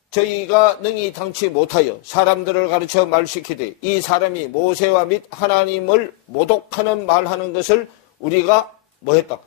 저희가 능히 당치 못하여 사람들을 가르쳐 말시키되 이 사람이 모세와 및 하나님을 모독하는 말하는 것을 우리가 뭐했다?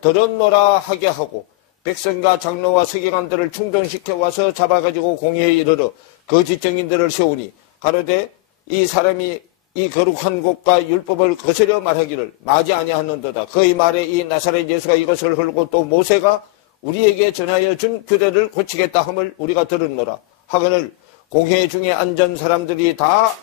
들었노라 하게 하고 백성과 장로와 서기관들을 충동시켜 와서 잡아가지고 공회에 이르러 거짓 증인들을 세우니 가로되 이 사람이 이 거룩한 곳과 율법을 거스려 말하기를 마지 아니하는도다. 그의 말에 이 나사렛 예수가 이것을 흘고 또 모세가 우리에게 전하여 준 규례를 고치겠다 함을 우리가 들었노라 하거늘 공회 중에 앉은 사람들이 다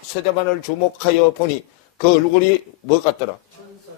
스데반을 주목하여 보니 그 얼굴이 뭐 같더라?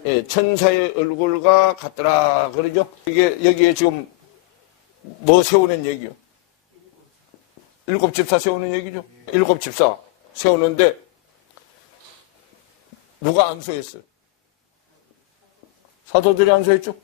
예, 천사의 얼굴과 같더라. 그러죠? 이게 여기에 지금 뭐 세우는 얘기요? 7 집사 세우는 얘기죠. 7 집사 세우는데 누가 안수했어요? 사도들이 안수했죠.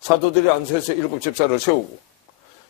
사도들이 안수해서 7 집사를 세우고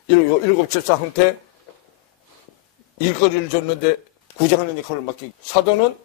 7 집사한테 일거리를 줬는데 구제하는 역할을 맡기고 사도는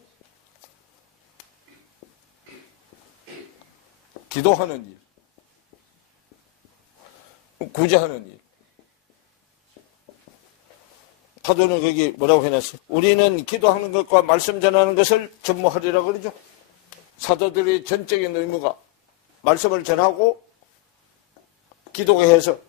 기도하는 일, 구제하는 일. 사도는 거기 뭐라고 해놨어요? 우리는 기도하는 것과 말씀 전하는 것을 전무하리라 그러죠. 사도들의 전적인 의무가 말씀을 전하고 기도해서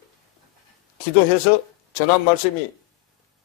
전한 말씀이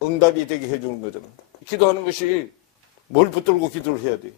응답이 되게 해주는 거잖아요. 기도하는 것이 뭘 붙들고 기도를 해야 돼요?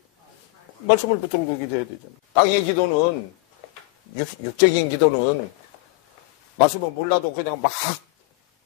말씀을 붙들고 기도해야 되잖아요. 땅의 기도는, 육적인 기도는 말씀을 몰라도 그냥 막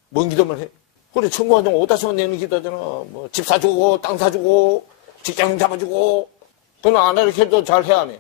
먼 기도만 해. 그래, 천국한정 오다서 내는 기도잖아. 뭐, 집 사주고, 땅 사주고, 직장 잡아주고, 그건 안 가르쳐도 잘 해, 안 해?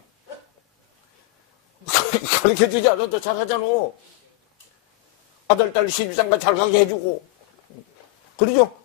가르쳐주지 않아도 잘 하잖아. 아들, 딸 시집장가 잘 가게 해주고. 그러죠?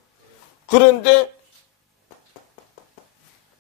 그런데,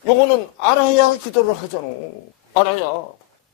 요거는 알아야 기도를 하잖아. 알아야.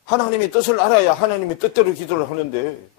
하나님의 뜻을 알아야 하나님의 뜻대로 기도를 하는데,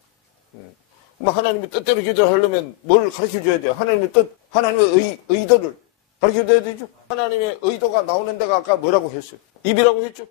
뭐 하나님의 뜻대로 기도를 하려면 뭘 가르쳐 줘야 돼요? 하나님의 뜻, 하나님의 의도를 가르쳐 줘야 되죠? 하나님의 의도가 나오는 데가 아까 뭐라고 했어요? 입이라고 했죠?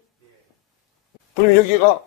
그럼 여기가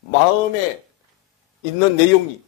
마음에 있는 내용이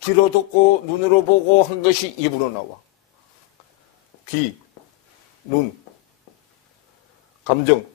귀로 듣고 눈으로 보고 한 것이 입으로 나와. 귀, 눈, 감정,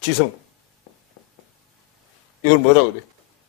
지성. 이걸 뭐라 그래?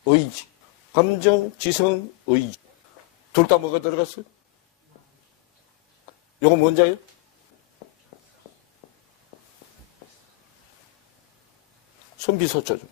의지. 감정, 지성, 의지. 둘 다 뭐가 들어갔어요? 요거 뭔자예요? 선비소처죠.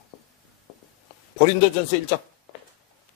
고린도전서 1장.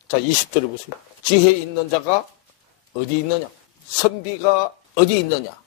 자, 20절에 보세요. 지혜 있는 자가 어디 있느냐? 선비가 어디 있느냐?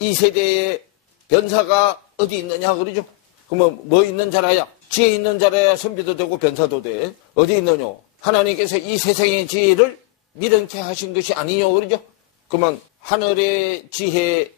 이 세대의 변사가 어디 있느냐? 그러죠? 그러면 뭐 있는 자라야? 지혜 있는 자라야 선비도 되고 변사도 돼. 어디 있느냐? 하나님께서 이 세상의 지혜를 미련케 하신 것이 아니요. 그러죠? 그러면 하늘의 지혜,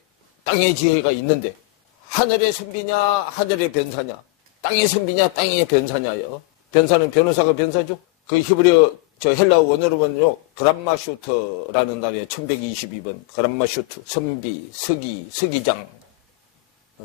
땅의 지혜가 있는데 하늘의 선비냐, 하늘의 변사냐? 땅의 선비냐, 땅의 변사냐요? 변사는 변호사가 변사죠? 그 히브리어, 헬라어 원어로 보면요, 그람마슈터라는 단어에 1122번, 그람마슈트, 선비, 서기, 서기장,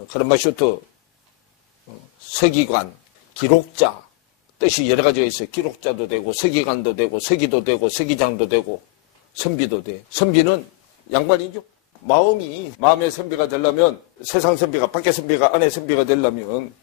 그람마슈터, 서기관, 기록자, 뜻이 여러 가지가 있어요. 기록자도 되고, 서기관도 되고, 서기도 되고, 서기장도 되고, 선비도 돼. 선비는 양반이죠. 마음의 선비가 되려면, 세상 선비가, 밖의 선비가, 안의 선비가 되려면,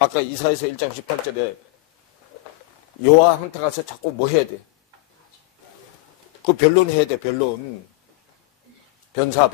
아까 이사야서 1장 18절에 여호와한테 가서 자꾸 뭐 해야 돼? 그 변론해야 돼, 변론. 변사.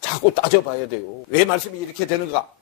자꾸 따져봐야 돼요. 왜 말씀이 이렇게 되는가?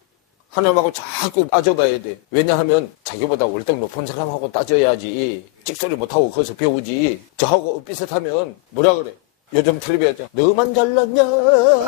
하나님하고 자꾸 따져봐야 돼. 왜냐하면 자기보다 월등 높은 사람하고 따져야지. 찍소리 못하고 거기서 배우지. 저하고 비슷하면 뭐라 그래? 요즘 텔레비전 너만 잘났냐?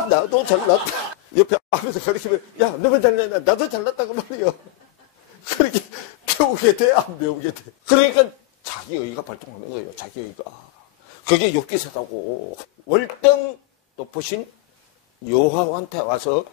나도 잘났다. 옆에 앞에서 가르치면 야 너만 잘났냐? 나도 잘났다고 말이요. 그렇게 배우게 돼? 안 배우게 돼? 그러니까 자기 의가 발동하는 거예요. 자기 의가. 그게 욕기세다고. 월등 높으신 여호와한테 와서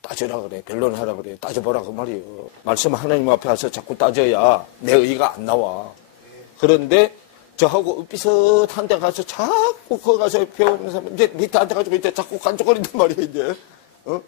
따져라 그래. 변론하라 그래. 따져보라 그 말이에요. 말씀 하나님 앞에 와서 자꾸 따져야 내 의가 안 나와. 그런데 저하고 비슷한 데 가서 자꾸 거기 가서 배우는 사람 이제 밑에 앉아가지고 이제 자꾸 간쪽거린단 말이에요. 이제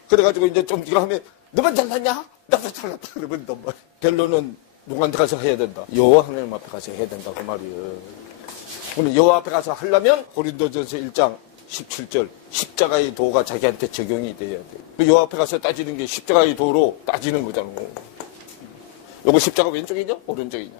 그래가지고 이제 좀 이거 하면 너만 잘났냐? 나도 잘났다 그러면단 말이에요. 변론은 누구한테 가서 해야 된다. 여호와 하나님 앞에 가서 해야 된다 그 말이에요. 그러면 여호와 앞에 가서 하려면 고린도전서 1장 17절 십자가의 도가 자기한테 적용이 돼야 돼. 여호와 앞에 가서 따지는 게 십자가의 도로 따지는 거잖아. 요거 십자가 왼쪽이냐 오른쪽이냐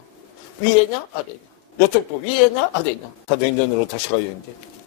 위에냐 아래냐 이쪽도 위에냐 아래냐. 사도행전으로 다시 가요.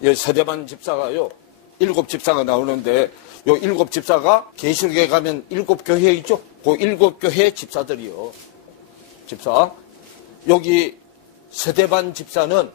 이제 서대반 집사가요 7 집사가 나오는데 요 7 집사가 계시록에 가면 7 교회 있죠. 그 7 교회 집사들이요. 집사 여기 서대반 집사는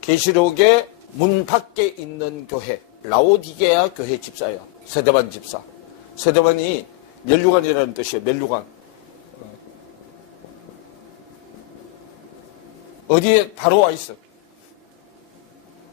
계시록에 문 밖에 있는 교회, 라오디게아 교회 집사야. 서대반 집사. 서대반이 면류관이라는 뜻이에요. 면류관. 어디에 바로 와 있어?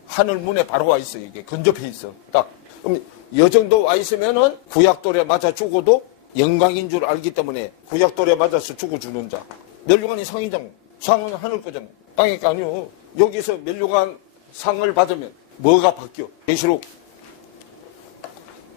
하늘 문에 바로 와 있어. 이게 근접해 있어. 딱. 그럼 이 정도 와 있으면은 구약돌에 맞아 죽어도 영광인 줄 알기 때문에 구약돌에 맞아서 죽어주는 자. 면류관이 상이잖아. 상은 하늘 거잖아. 땅이 아니요. 여기서 면류관 상을 받으면 뭐가 바뀌어? 계시록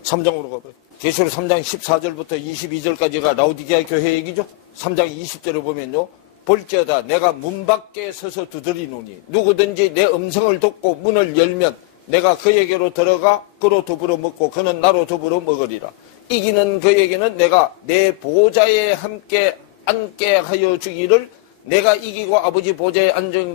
3장으로 가봐요. 계시록 3장 14절부터 22절까지가 라오디게아 교회 얘기죠. 3장 20절을 보면요. 볼지어다 내가 문 밖에 서서 두드리노니 누구든지 내 음성을 듣고 문을 열면 내가 그에게로 들어가 그로 더불어 먹고 그는 나로 더불어 먹으리라. 이기는 그에게는 내가 내 보좌에 함께 앉게 하여 주기를 내가 이기고 아버지 보좌에 앉은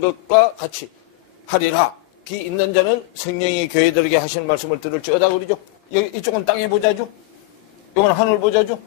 것과 같이 하리라. 귀 있는 자는 성령이 교회들에게 하시는 말씀을 들을지어다 그러죠. 이쪽은 땅의 보좌죠. 이건 하늘 보좌죠.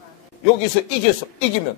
여기서 이기면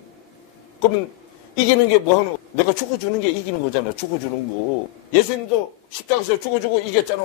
그러면 이기는 게 뭐 하는 거? 내가 죽어주는 게 이기는 거잖아. 죽어주는 거. 예수님도 십자가에서 죽어주고 이겼잖아.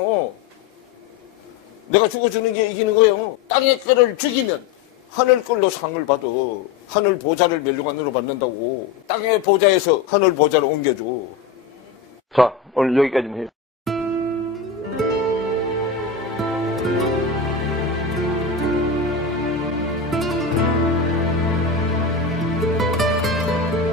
내가 죽어주는 게 이기는 거예요. 땅의 거를 죽이면 하늘 걸로 상을 받아. 하늘 보좌를 멸류관으로 받는다고. 땅의 보좌에서 하늘 보좌로 옮겨줘. 자, 오늘 여기까지만 해요.